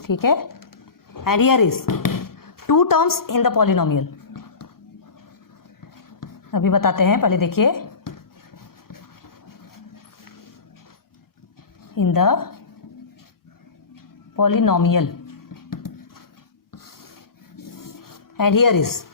ठीक है। And here is 2 terms in the polynomial. अभी बताते हैं, पहले देखिए in the polynomial and here is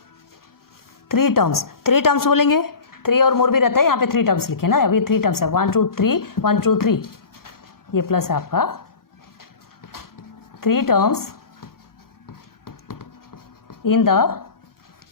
3 terms. 3 terms बोलेंगे, 3 और मोर भी रहता है, यहाँ पे 3 टर्म्स लिखे ना। अभी 3 टर्म्स है, 1 2 3 1 2 3, ये प्लस है आपका 3 terms in the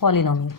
polynomial.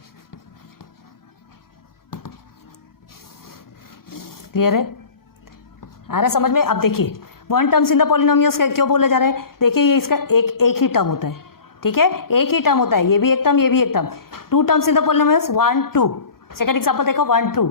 Clear है, आ रहा है समझ में? अब देखिए 1 टर्म्स इन द पॉलिनोमियल्स क्यों बोला जा रहा है? देखिए ये इसका एक ही टर्म होता है, ठीक है, एक ही टर्म होता है, ये भी एक टर्म, ये भी एक term. 2 terms in the polynomials 1 2। Second example देखो 1 2।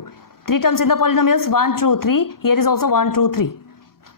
3 terms in the polynomials 1 2 3, here is also 1 2 3।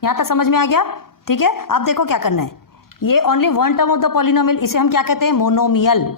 यहाँ तक समझ में आ गया, ठीक है। अब देखो क्या करना है, ये only one term of the polynomial, इसे हम क्या कहते हैं? मोनोमियल।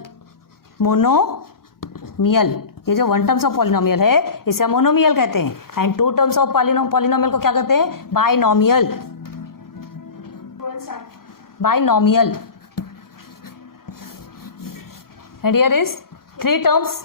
मोनोमियल, ये जो 1 टर्म्स ऑफ पॉलिनोमियल है इसे हम मोनोमियल कहते हैं। एंड 2 टर्म्स ऑफ पॉलिनोमियल को क्या कहते हैं? Binomial. Binomial. And here is 3 terms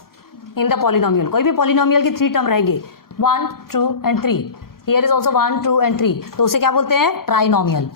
in the polynomial. कोई भी पॉलिनोमियल की 3 टर्म रहेंगे, 1 2 and 3। Here is also 1 2 and 3, तो उसे क्या बोलते हैं? ट्राइनोमियल।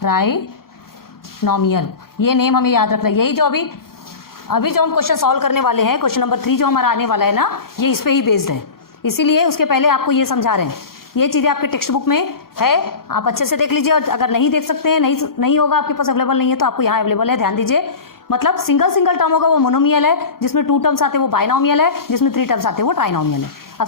ट्राइनोमियल, ये नेम हमें याद रखना है। यही जो अभी जो हम क्वेश्चन सॉल्व करने वाले हैं, क्वेश्चन नंबर 3 जो हमारा आने वाला है ना, ये इस पे ही बेस्ड है, इसीलिए उसके पहले आपको ये समझा रहे हैं। ये चीज़ें आपके टेक्स्ट बुक में है, आप अच्छे से देख लीजिए। और अगर नहीं देख सकते हैं, नहीं होगा आपके पास, अवेलेबल नहीं है, तो आपको यहाँ अवेलेबल है, ध्यान दीजिए। मतलब सिंगल टर्म होगा वो मोनोमियल है, जिसमें 2 टर्म्स आते हैं वो बाइनोमियल है, जिसमें 3 टर्म्स आते हैं वो ट्राइनोमियल है। अब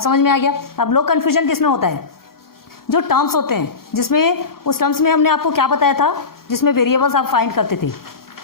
समझ में आ गया। अब लोग कन्फ्यूजन किसमें होता है, जो टर्म्स होते हैं, जिसमें उस टर्म्स में हमने आपको क्या बताया था, जिसमें वेरिएबल्स आप फाइंड करते थे,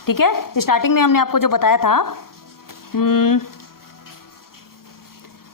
ठीक है। स्टार्टिंग में हमने आपको जो बताया था,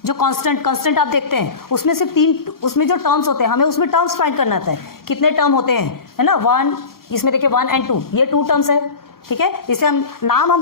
जो कांस्टेंट आप देखते हैं, उसमें सिर्फ 3, उसमें जो टर्म्स होते हैं, हमें उसमें टर्म्स फाइंड करना होता है, कितने टर्म होते हैं, है ना। 1, इसमें देखिए 1 और 2, ये 2 टर्म्स है, ठीक है। इसे हम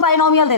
बाइनोमियल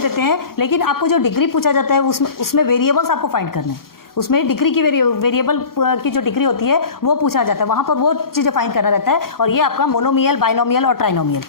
देते हैं, लेकिन आपको जो डिग्री पूछा जाता है उसमें वेरिएबल्स आपको फाइंड करना है, उसमें डिग्री की वेरिएबल की जो डिग्री होती है वो पूछा जाता है, वहाँ पर वो चीज़ें फाइंड करना रहता है। और ये आपका मोनोमियल, बाइनोमियल और ट्राइनोमियल।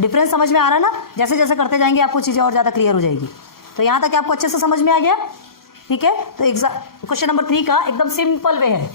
डिफरेंस समझ में आ रहा है ना। जैसे जैसे करते जाएंगे आपको चीज़ें और ज़्यादा क्लियर हो जाएगी। तो यहाँ तक आपको अच्छे से समझ में आ गया, ठीक है। तो क्वेश्चन नंबर 3 का एकदम सिंपल वे है,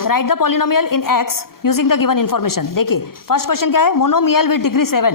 right the polynomial in x using the given information. देखिए फर्स्ट क्वेश्चन क्या है, monomial with degree 7।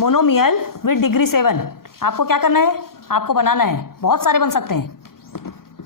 Monomial with degree 7 आपको क्या करना है, आपको बनाना है, बहुत सारे बन सकते हैं,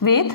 विथ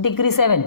डिग्री 7।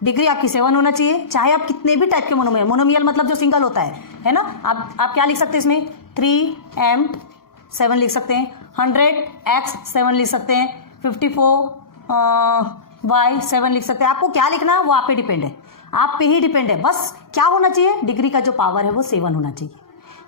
डिग्री आपकी 7 होना चाहिए, चाहे आप कितने भी टाइप के मोनोमियल मतलब जो सिंगल होता है ना। आप क्या लिख सकते हैं इसमें, 3m7 लिख सकते हैं, 100x7 लिख सकते हैं, 54y7 लिख सकते हैं। आपको क्या लिखना है वो आप पे डिपेंड है, आप पे ही डिपेंड है। बस क्या होना चाहिए, डिग्री का जो पावर है वो 7 होना चाहिए।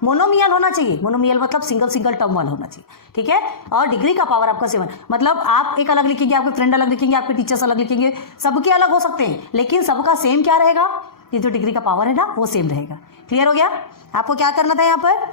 मोनोमियल होना चाहिए, मोनोमियल मतलब सिंगल टर्म वाला होना चाहिए, ठीक है। और डिग्री का पावर आपका 7, मतलब आप एक अलग लिखेंगे, आपके फ्रेंड अलग लिखेंगे, आपके टीचर्स अलग लिखेंगे, सबके अलग हो सकते हैं, लेकिन सबका सेम क्या रहेगा, ये जो डिग्री का पावर है ना वो सेम रहेगा। क्लियर हो गया। आपको क्या करना था यहाँ पर,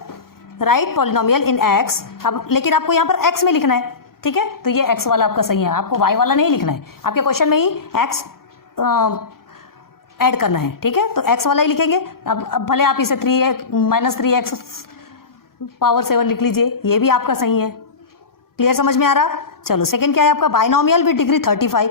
राइट पॉलिनोमियल इन एक्स। अब लेकिन आपको यहाँ पर एक्स में लिखना है, ठीक है। तो ये एक्स वाला आपका सही है, आपको वाई वाला नहीं लिखना है, आपके क्वेश्चन में ही एक्स ऐड करना है, ठीक है। तो x वाला ही लिखेंगे। अब भले आप इसे 3x पावर 7 लिख लीजिए, ये भी आपका सही है। क्लियर, समझ में आ रहा। चलो सेकंड क्या है आपका, बाइनोमियल विद डिग्री 35।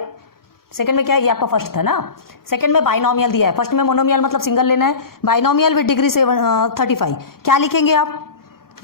सेकंड में क्या है, ये आपका फर्स्ट था ना, सेकंड में बाइनोमियल दिया है, फर्स्ट में मोनोमियल मतलब सिंगल लेना है। बाइनोमियल विद डिग्री 35 क्या लिखेंगे आप,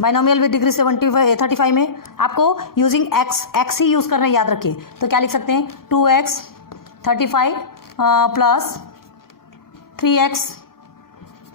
बाइनोमियल विद डिग्री 35 में आपको यूजिंग एक्स ही यूज करना है, याद रखिए। तो क्या लिख सकते हैं, 2x 35 प्लस 3x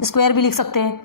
स्क्वायर भी लिख सकते हैं।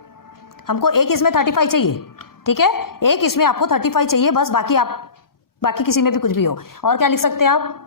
हमको एक इसमें 35 चाहिए, ठीक है, एक इसमें आपको 35 चाहिए बस, बाकी किसी में भी कुछ भी हो। और क्या लिख सकते हैं आप,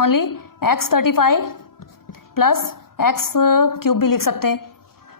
only x 35 plus x cube भी लिख सकते हैं।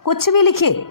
कुछ भी लिखिए,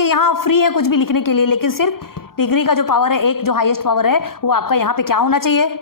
यहाँ फ्री है कुछ भी लिखने के लिए, लेकिन सिर्फ डिग्री का जो पावर है, एक जो हाईएस्ट पावर है वो आपका यहाँ पे क्या होना चाहिए,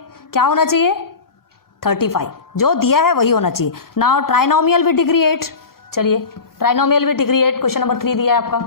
35 जो दिया है वही होना चाहिए। नाउ ट्राइनोमियल विद डिग्री 8, चलिए trinomial with degree 8 question number 3 दिया है आपका।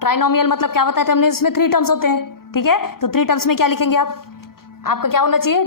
ट्राइनोमियल मतलब क्या बताया था हमने, इसमें 3 टर्म्स होते हैं, ठीक है। तो 3 टर्म्स में क्या लिखेंगे आपका क्या होना चाहिए,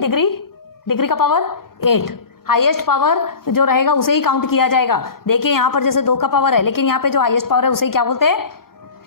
डिग्री का पावर 8, हाईएस्ट पावर जो रहेगा उसे ही काउंट किया जाएगा। देखिए यहाँ पर जैसे 2 का पावर है, लेकिन यहाँ पे जो हाईएस्ट पावर है उसे ही क्या बोलते हैं,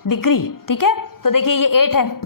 डिग्री, ठीक है। तो देखिए ये 8 है,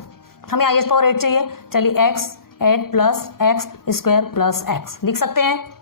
हमें हाईएस्ट पावर 8 चाहिए। चलिए x 8 plus x square plus x लिख सकते हैं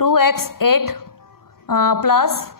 2x 8 plus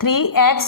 3x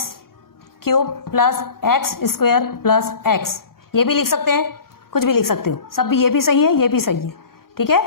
cube plus x square plus x, ये भी लिख सकते हैं, कुछ भी लिख सकते हो, सब भी, ये भी सही है, ये भी सही है, ठीक है।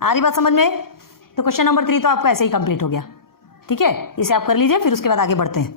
आ रही बात समझ में। तो क्वेश्चन नंबर 3 तो आपका ऐसे ही कंप्लीट हो गया, ठीक है। इसे आप कर लीजिए, फिर उसके बाद आगे बढ़ते हैं।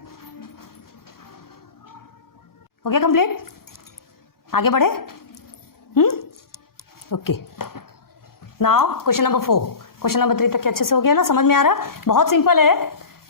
हो गया कंप्लीट, आगे बढ़े। Okay, now question number 4। Question number 3 तक अच्छे से हो गया ना, समझ में आ रहा। बहुत सिंपल है,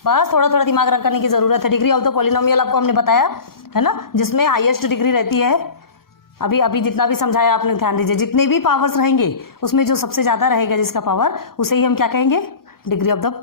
बस थोड़ा थोड़ा दिमाग रखने की ज़रूरत है। डिग्री ऑफ द पॉलिनोमियल आपको हमने बताया है ना, जिसमें हाईएस्ट डिग्री रहती है। अभी जितना भी समझाया आपने, ध्यान दीजिए, जितने भी पावर्स रहेंगे उसमें जो सबसे ज़्यादा रहेगा जिसका पावर, उसे ही हम क्या कहेंगे, डिग्री ऑफ द,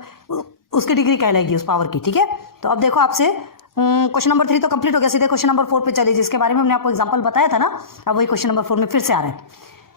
उसकी डिग्री कहलाएगी उस पावर की, ठीक है। तो अब देखो आपसे क्वेश्चन नंबर 3 तो कंप्लीट हो गया, सीधे क्वेश्चन नंबर 4 पे चले, जिसके बारे में हमने आपको एग्जांपल बताया था ना। अब वही क्वेश्चन नंबर 4 में फिर से आ रहा है।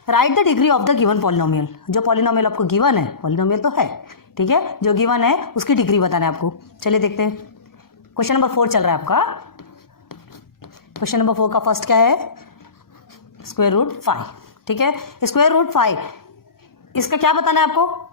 Right the degree of the given polynomial. जो पॉलिनोमियल आपको गिवन है, पॉलिनोमियल तो है, ठीक है, जो गिवन है उसकी डिग्री बताना है आपको। चलिए देखते हैं, क्वेश्चन नंबर 4 चल रहा है आपका। क्वेश्चन नंबर 4 का फर्स्ट क्या है, स्क्वायर रूट 5, ठीक है। स्क्वायर रूट 5 इसका क्या बताना है आपको,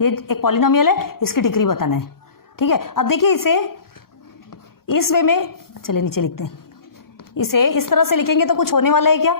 ये एक पॉलिनोमियल है, इसकी डिग्री बताना है, ठीक है। अब देखिए इसे इस वे में, चलिए नीचे लिखते हैं, इसे इस तरह से लिखेंगे तो कुछ होने वाला है क्या?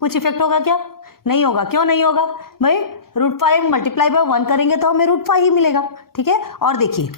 कुछ इफेक्ट होगा क्या? नहीं होगा। क्यों नहीं होगा भाई? √5 मल्टीप्लाई बाय 1 करेंगे तो हमें √5 ही मिलेगा। ठीक है, और देखिए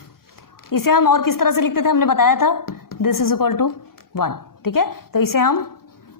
इसे हम और किस तरह से लिखते थे, हमने बताया था दिस इज इक्वल टू 1। ठीक है, तो इसे हम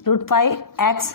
√5x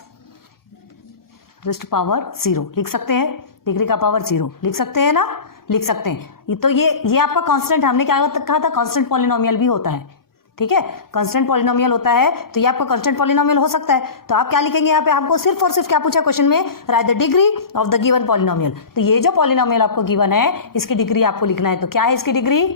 रेज़्ड पावर 0 लिख सकते हैं, डिग्री का पावर 0 लिख सकते हैं ना, लिख सकते हैं। तो ये आपका कांस्टेंट, हमने क्या कहा था, कांस्टेंट पॉलिनोमियल भी होता है। ठीक है, कांस्टेंट पॉलिनोमियल होता है, तो ये आपका कांस्टेंट पॉलिनोमियल हो सकता है। तो आप क्या लिखेंगे यहाँ पे, आपको सिर्फ और सिर्फ क्या पूछा क्वेश्चन में, right the degree of the given polynomial. तो ये जो पॉलिनोमियल आपको गिवन है इसकी डिग्री आपको लिखना है। तो क्या है इसकी डिग्री,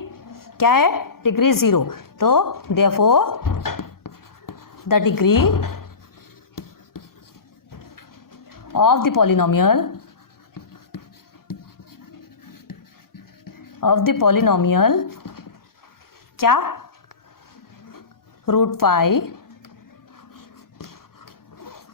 क्या है, डिग्री 0। तो therefore the degree of the polynomial क्या, √5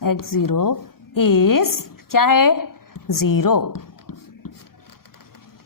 x0 इज क्या है, 0।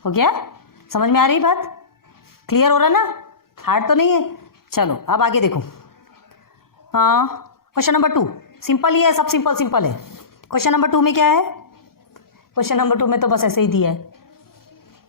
हो गया, समझ में आ रही बात, क्लियर हो रहा ना, हार्ड तो नहीं है। चलो अब आगे देखो, क्वेश्चन नंबर 2 सिंपल ही है, सब सिंपल है। क्वेश्चन नंबर 2 में क्या है, क्वेश्चन नंबर 2 में तो बस ऐसे ही दिया है,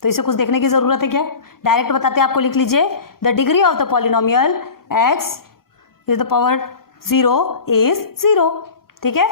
तो इसे कुछ देखने की जरूरत है क्या, डायरेक्ट बताते हैं आपको। लिख लीजिए the degree of the polynomial x is the power 0 is 0। ठीक है,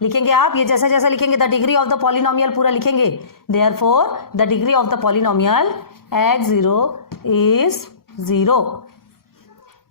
लिखेंगे आप ये जैसा जैसा लिखेंगे, the degree of the polynomial पूरा लिखेंगे। Therefore the degree of the polynomial x0 is 0।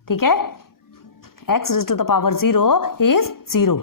ठीक है, x raised to the power 0 is 0।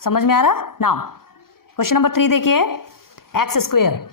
समझ में आ रहा। नाउ क्वेश्चन नंबर 3 देखिए, एक्स स्क्वेयर,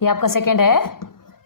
ये आपका सेकेंड है।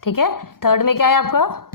ठीक है, थर्ड में क्या है आपका,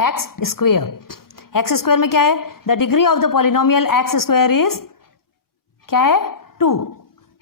एक्स स्क्वेयर में क्या है, the degree of the polynomial x square is क्या है, 2।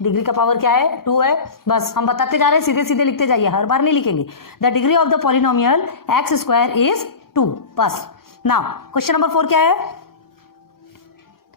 डिग्री का पावर क्या है, 2 है। बस हम बताते जा रहे हैं, सीधे सीधे लिखते जाइए, हर बार नहीं लिखेंगे। The degree of the polynomial x square is 2, बस। नाउ क्वेश्चन नंबर 4 क्या है,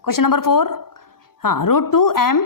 क्वेश्चन नंबर 4, हाँ, √2m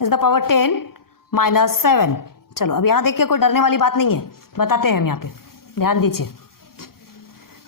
इज द पावर 10 - 7। चलो अब यहाँ देखिए, कोई डरने वाली बात नहीं है, बताते हैं हम यहाँ पे, ध्यान दीजिए।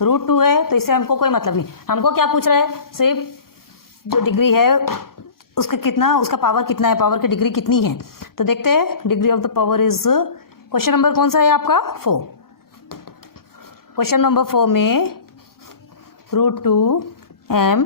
√2 है तो इससे हमको कोई मतलब नहीं, हमको क्या पूछ रहा है, सिर्फ जो डिग्री है उसका कितना, उसका पावर कितना है, पावर की डिग्री कितनी है। तो देखते हैं, degree of the power is, question number कौन सा है आपका, 4। क्वेश्चन नंबर 4 में √2m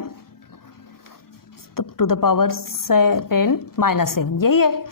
टू द पावर 10 - 7, यही है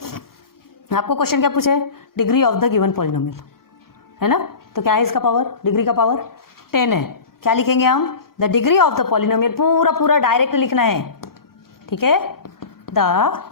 आपको क्वेश्चन। क्या पूछा है, degree of the given polynomial, है ना। तो क्या है इसका पावर, डिग्री का पावर 10 है। क्या लिखेंगे हम, the degree of the polynomial, पूरा डायरेक्ट लिखना है। ठीक है, the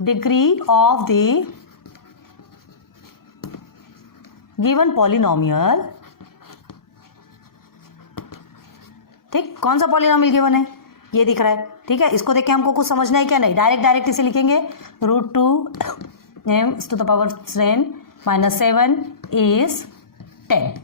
degree of the given polynomial. ठीक, कौन सा पॉलिनोमियल गिवन है, ये दिख रहा है। ठीक है, इसको देख के हमको कुछ समझना है क्या, नहीं, डायरेक्ट इसे लिखेंगे, √2m to the power 10 - 7 is 10,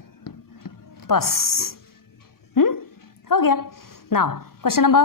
बस। हो गया। नाउ क्वेश्चन नंबर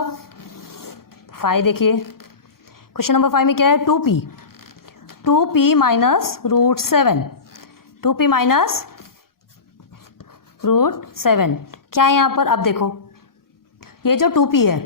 5 देखिए, क्वेश्चन नंबर 5 में क्या है, 2p -√7, 2p -√7 क्या है यहाँ पर। अब देखो ये जो 2p है,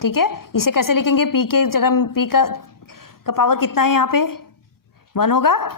ठीक है, इसे कैसे लिखेंगे, p के जगह p का पावर कितना है, यहाँ पे 1 होगा।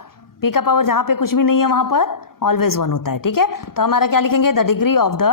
p का पावर जहाँ पे कुछ भी नहीं है वहाँ पर ऑलवेज 1 होता है। ठीक है, तो हमारा क्या लिखेंगे, the degree of the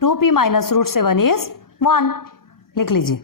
2p -√7 is 1। लिख लीजिए,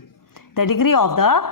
the degree of the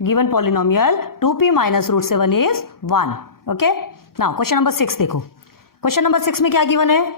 given polynomial 2p -√7 is 1। Okay, now question number 6 देखो, क्वेश्चन नंबर 6 में क्या गिवन है,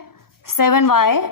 7y,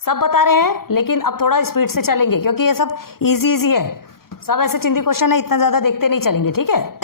सब बता रहे हैं लेकिन अब थोड़ा स्पीड से चलेंगे क्योंकि ये सब इजी है, सब ऐसे चिंदी क्वेश्चन है, इतना ज़्यादा देखते नहीं चलेंगे। ठीक है,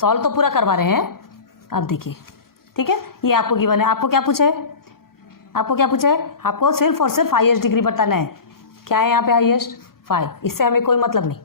सॉल्व तो पूरा करवा रहे हैं। अब देखिए, ठीक है, ये आपको गिवन है, आपको क्या पूछा है, आपको सिर्फ और सिर्फ हाईएस्ट डिग्री बताना है। क्या है यहाँ पे हाईएस्ट, 5, इससे हमें कोई मतलब नहीं,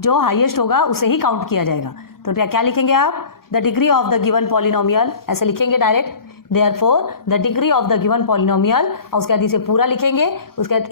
जो हाईएस्ट होगा उसे ही काउंट किया जाएगा। तो क्या लिखेंगे आप, the degree of the given polynomial, ऐसे लिखेंगे direct, therefore the degree of the given polynomial, और उसके बाद इसे पूरा लिखेंगे, उसके बाद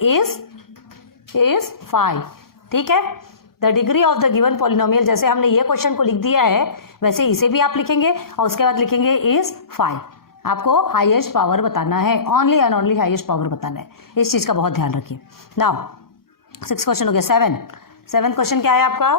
इज 5। ठीक है, the degree of the given polynomial, जैसे हमने ये क्वेश्चन को लिख दिया है वैसे इसे भी आप लिखेंगे और उसके बाद लिखेंगे इज 5। आपको हाईएस्ट पावर बताना है, only and only highest power बताना है, इस चीज़ का बहुत ध्यान रखिए। नाउ 6 क्वेश्चन हो गया। 7th क्वेश्चन क्या है आपका?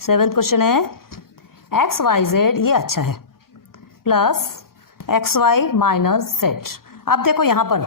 7th क्वेश्चन है XYZ, ये अच्छा है, प्लस XY माइनस Z। अब देखो यहाँ पर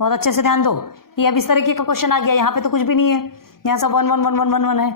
बहुत अच्छे से ध्यान दो, ये अब इस तरीके का क्वेश्चन आ गया, यहाँ पे तो कुछ भी नहीं है, यहाँ सब 1 1 1 1 1 1 है।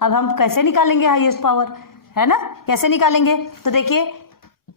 अब हम कैसे निकालेंगे हाईएस्ट पावर, है ना? कैसे निकालेंगे? तो देखिए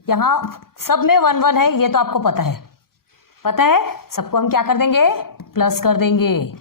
यहाँ सब में 1 1 है, ये तो आपको पता है, सबको हम क्या कर देंगे? प्लस कर देंगे,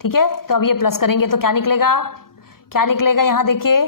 ठीक है? तो अब ये प्लस करेंगे तो क्या निकलेगा? यहाँ देखिए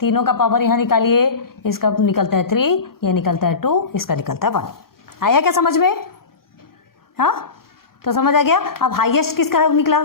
तीनों का पावर यहाँ निकालिए, इसका निकलता है 3, ये निकलता है 2, इसका निकलता है 1। आया क्या समझ में? हाँ, तो समझ आ गया। अब हाईएस्ट किसका निकला?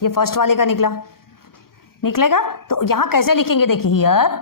ये फर्स्ट वाले का निकलेगा। तो यहाँ कैसे लिखेंगे? देखिए हियर,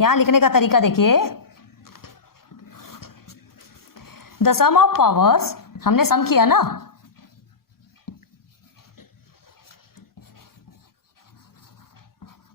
यहाँ लिखने का तरीका देखिए, द सम ऑफ पावर्स, हमने सम किया ना,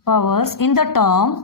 powers in the term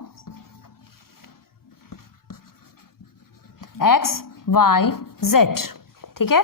x y z, ठीक है,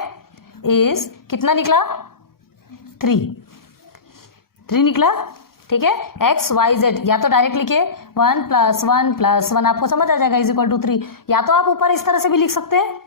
इज कितना निकला? 3 निकला, ठीक है। x y z, या तो डायरेक्ट लिखे 1 + 1 + 1, आपको समझ आ जाएगा, = 3। या तो आप ऊपर इस तरह से भी लिख सकते हैं,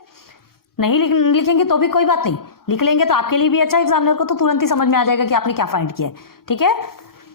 नहीं लिखेंगे तो भी कोई बात नहीं, लिख लेंगे तो आपके लिए भी अच्छा, एग्जामिनर को तो तुरंत ही समझ में आ जाएगा कि आपने क्या फाइंड किया है, ठीक है।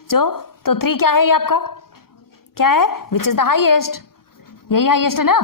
तो 3 क्या है? ये आपका क्या है? विच इज द हाईएस्ट, यही हाईएस्ट है ना,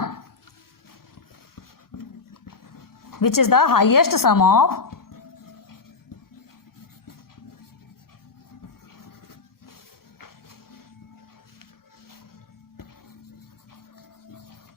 which is the highest sum of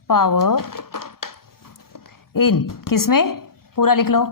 power in, किसमें? पूरा लिख लो,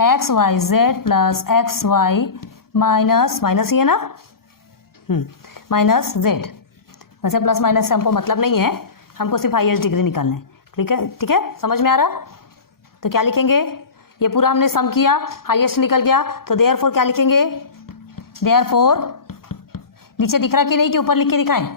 X Y Z plus x Y minus ये ना, माइनस जेड। वैसे प्लस माइनस से हमको मतलब नहीं है, हमको सिर्फ हाईएस्ट डिग्री निकालना है, ठीक है, समझ में आ रहा? तो क्या लिखेंगे? ये पूरा हमने सम किया, हाईएस्ट निकल गया, तो देयरफॉर क्या लिखेंगे? देयरफॉर, नीचे दिख रहा कि नहीं कि ऊपर लिख के दिखाएं?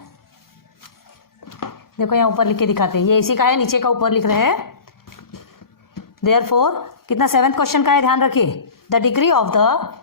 देखो यहाँ ऊपर लिख के दिखाते हैं, ये इसी का है, नीचे का ऊपर लिख रहे हैं। देयरफॉर कितना? 7th क्वेश्चन का है, ध्यान रखिए, द डिग्री ऑफ द,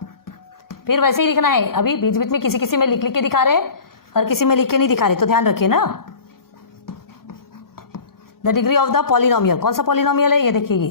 फिर वैसे ही लिखना है, अभी बीच बीच में किसी में लिख के दिखा रहे हैं और किसी में लिख के नहीं दिखा रहे, तो ध्यान रखिए ना। The degree of the polynomial, कौन सा पॉलिनोमियल है? ये देखिए,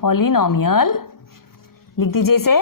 पॉलिनोमियल लिख दीजिए इसे,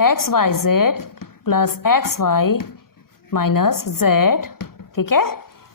x Y Z plus x Y minus z, ठीक है,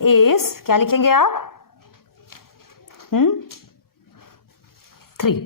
इज क्या लिखेंगे आप? 3,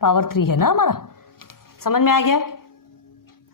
पावर 3 है ना हमारा, समझ में आ गया?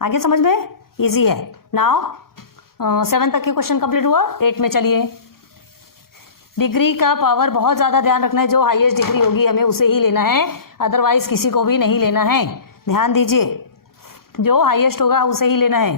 आगे समझ में इजी है। नाउ 7 तक के क्वेश्चन कंप्लीट हुआ, 8 में चलिए। डिग्री का पावर बहुत ज़्यादा ध्यान रखना है, जो हाईएस्ट डिग्री होगी हमें उसे ही लेना है, अदरवाइज किसी को भी नहीं लेना है। ध्यान दीजिए, जो हाईएस्ट होगा उसे ही लेना है।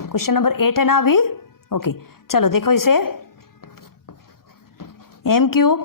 क्वेश्चन नंबर 8 है ना अभी, ओके। चलो देखो इसे, m³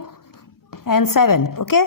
and 7, okay.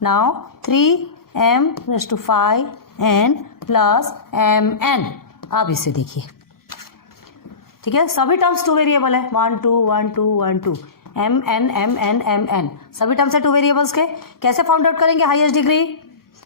Now 3m⁵n plus mn, अब इसे देखिए, ठीक है, सभी टर्म्स 2 वेरिएबल है, 1 2 1 2 1 2, mn सभी टर्म्स है 2 वेरिएबल्स के। कैसे फाउंड आउट करेंगे highest degree?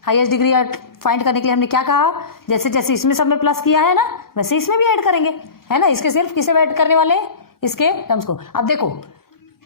Highest degree find करने के लिए हमने क्या कहा? जैसे जैसे इसमें सब में प्लस किया है ना, वैसे इसमें भी ऐड करेंगे, है ना। इसके सिर्फ किसे ऐड करने वाले? इसके टर्म्स को। अब देखो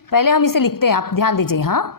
पहले हम इसे लिखते हैं, आप ध्यान दीजिए, हाँ,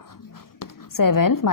7 -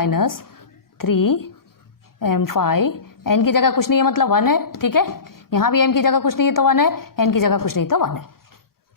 3m5, n की जगह कुछ नहीं है मतलब 1 है, ठीक है। यहाँ भी m की जगह कुछ नहीं है तो 1 है, n की जगह कुछ नहीं तो 1 है,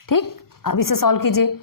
ठीक। अब इसे सॉल्व कीजिए,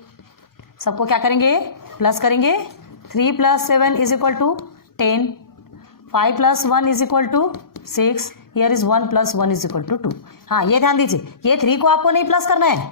सबको क्या करेंगे? प्लस करेंगे। 3 + 7 = 10, 5 + 1 = 6, हियर इज 1 + 1 = 2। हाँ, ये ध्यान दीजिए, ये 3 को आपको नहीं प्लस करना है,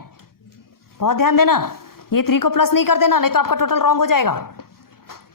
बहुत ध्यान देना, ये 3 को प्लस नहीं कर देना, नहीं तो आपका टोटल रॉन्ग हो जाएगा,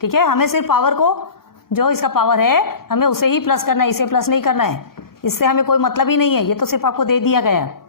ठीक है। हमें सिर्फ पावर को, जो इसका पावर है, हमें उसे ही प्लस करना है, इसे प्लस नहीं करना है, इससे हमें कोई मतलब ही नहीं है, ये तो सिर्फ आपको दे दिया गया है।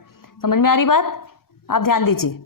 समझ में आ रही बात? आप ध्यान दीजिए,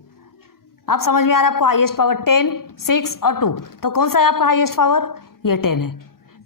आप समझ में आ रहा है आपको हाईएस्ट पावर 10, 6 और 2, तो कौन सा है आपका हाईएस्ट पावर? ये 10 है,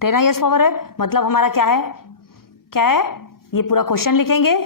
10 हाईएस्ट पावर है, मतलब हमारा क्या है? ये पूरा क्वेश्चन लिखेंगे,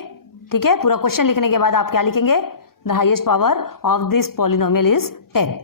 ठीक है। पूरा क्वेश्चन लिखने के बाद आप क्या लिखेंगे? The highest power of this polynomial is 10।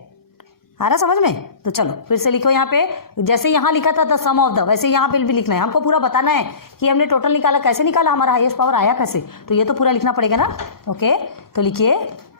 आ रहा समझ में? तो चलो फिर से लिखो यहाँ पे, जैसे यहाँ लिखा था द सम ऑफ द, वैसे यहाँ पे भी लिखना है। हमको पूरा बताना है कि हमने टोटल निकाला, कैसे निकाला, हमारा हाईएस्ट पावर आया कैसे, तो ये तो पूरा लिखना पड़ेगा ना। ओके, तो लिखिए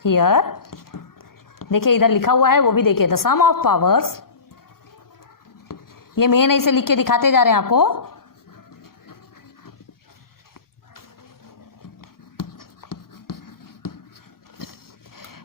हियर, देखिए इधर लिखा हुआ है वो भी देखिए, द सम ऑफ पावर्स, ये मेन ऐसे लिख के दिखाते जा रहे हैं आपको।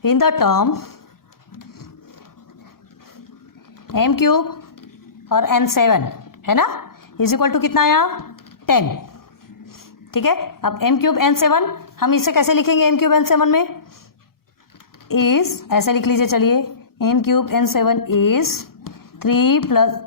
इन द टर्म m³ और n7 है ना, इज इक्वल टू कितना आया 10। ठीक है, अब m³ n7 हम इसे कैसे लिखेंगे, m³ n7 में इज, ऐसे लिख लीजिए, चलिए m³ n7 is 3 plus,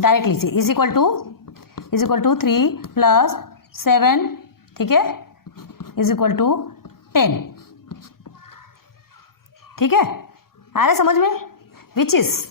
direct लीजिए, इज इक्वल टू 3 प्लस 7, ठीक है, इज इक्वल टू 10। ठीक है, आ रहा है समझ में, विच इज,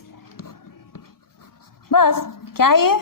बस क्या है ये,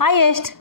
highest,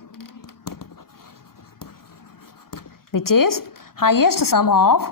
which is highest sum of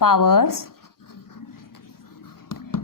powers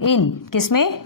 in, किसमें,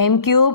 m³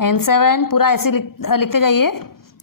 n7, पूरा ऐसे लिखते जाइए।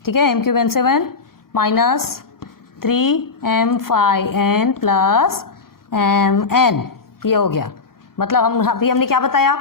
ठीक है, m³ n7 minus 3m5n plus mn, ये हो गया। मतलब हमने क्या बताया,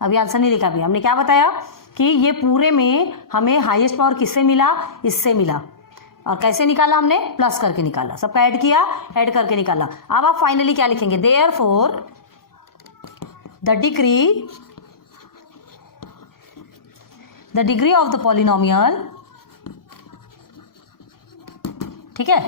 अभी आंसर नहीं लिखा, अभी हमने क्या बताया कि ये पूरे में हमें हाईएस्ट पावर किससे मिला, इससे मिला, और कैसे निकाला हमने, प्लस करके निकाला, सबका ऐड किया, ऐड करके निकाला। अब आप फाइनली क्या लिखेंगे, therefore the degree of the polynomial, ठीक है,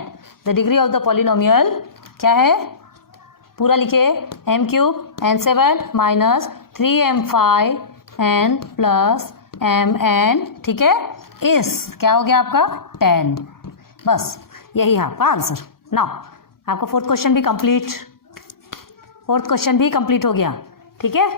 the degree of the polynomial क्या है, पूरा लिखिए, m³ n7 minus 3m5n plus mn, ठीक है, इस क्या हो गया आपका 10। बस यही है आपका आंसर। नाउ आपका फोर्थ क्वेश्चन भी कंप्लीट हो गया। ठीक है,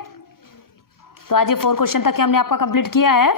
तो आज ये 4 क्वेश्चन तक हमने आपका कंप्लीट किया है।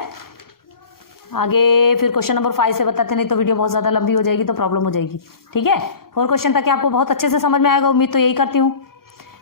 आगे फिर क्वेश्चन नंबर 5 से बताते, नहीं तो वीडियो बहुत ज़्यादा लंबी हो जाएगी तो प्रॉब्लम हो जाएगी। ठीक है, 4 क्वेश्चन तक आपको बहुत अच्छे से समझ में आएगा, उम्मीद तो यही करती हूँ।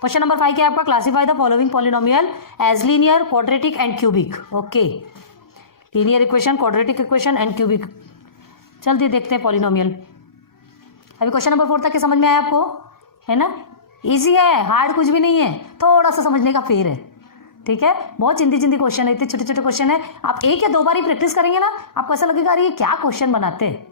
क्वेश्चन नंबर 5 क्या आपका, classify the following polynomial as linear, quadratic and cubic. Okay, linear equation, quadratic equation and cubic. जल्दी देखते हैं पॉलिनोमियल। अभी क्वेश्चन नंबर 4 तक के समझ में आया आपको, है ना, ईजी है, हार्ड कुछ भी नहीं है, थोड़ा सा समझने का फेर है। ठीक है, बहुत चिंदी क्वेश्चन है, इतने छोटे छोटे क्वेश्चन है, आप 1 या 2 बार ही प्रैक्टिस करेंगे ना, आपको ऐसा लगेगा अरे ये क्या क्वेश्चन बनाते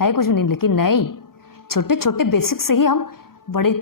हैं कुछ भी नहीं, लेकिन नहीं, छोटे छोटे बेसिक से ही हम बड़े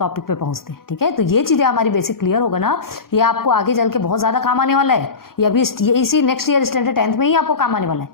टॉपिक पे पहुंचते हैं। ठीक है, तो ये चीज़ें हमारी बेसिक क्लियर होगा ना, ये आपको आगे चल के बहुत ज़्यादा काम आने वाला है, ये अभी इसी नेक्स्ट ईयर स्टैंडर्ड 10th में ही आपको काम आने वाला है,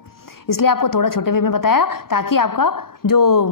इसलिए आपको थोड़ा छोटे वे में बताया, ताकि आपका जो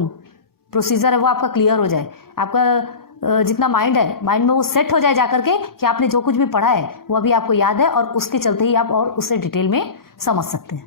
प्रोसीजर है वो आपका क्लियर हो जाए, आपका जितना माइंड है, माइंड में वो सेट हो जाए जाकर के कि आपने जो कुछ भी पढ़ा है वो अभी आपको याद है, और उसके चलते ही आप और उससे डिटेल में समझ सकते हैं।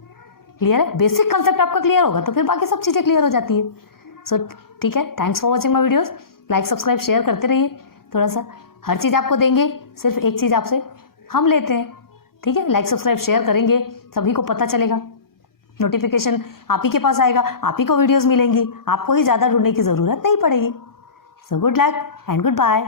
क्लियर है, बेसिक कंसेप्ट आपका क्लियर होगा तो फिर बाकी सब चीज़ें क्लियर हो जाती है। सो ठीक है, thanks for watching my videos, like subscribe share करते रहिए, थोड़ा सा हर चीज़ आपको देंगे, सिर्फ एक चीज़ आपसे हम लेते हैं। ठीक है, लाइक सब्सक्राइब शेयर करेंगे, सभी को पता चलेगा, नोटिफिकेशन आप ही के पास आएगा, आप ही को वीडियोज़ मिलेंगी, आपको ही ज़्यादा ढूंढने की ज़रूरत नहीं पड़ेगी। So good luck and goodbye.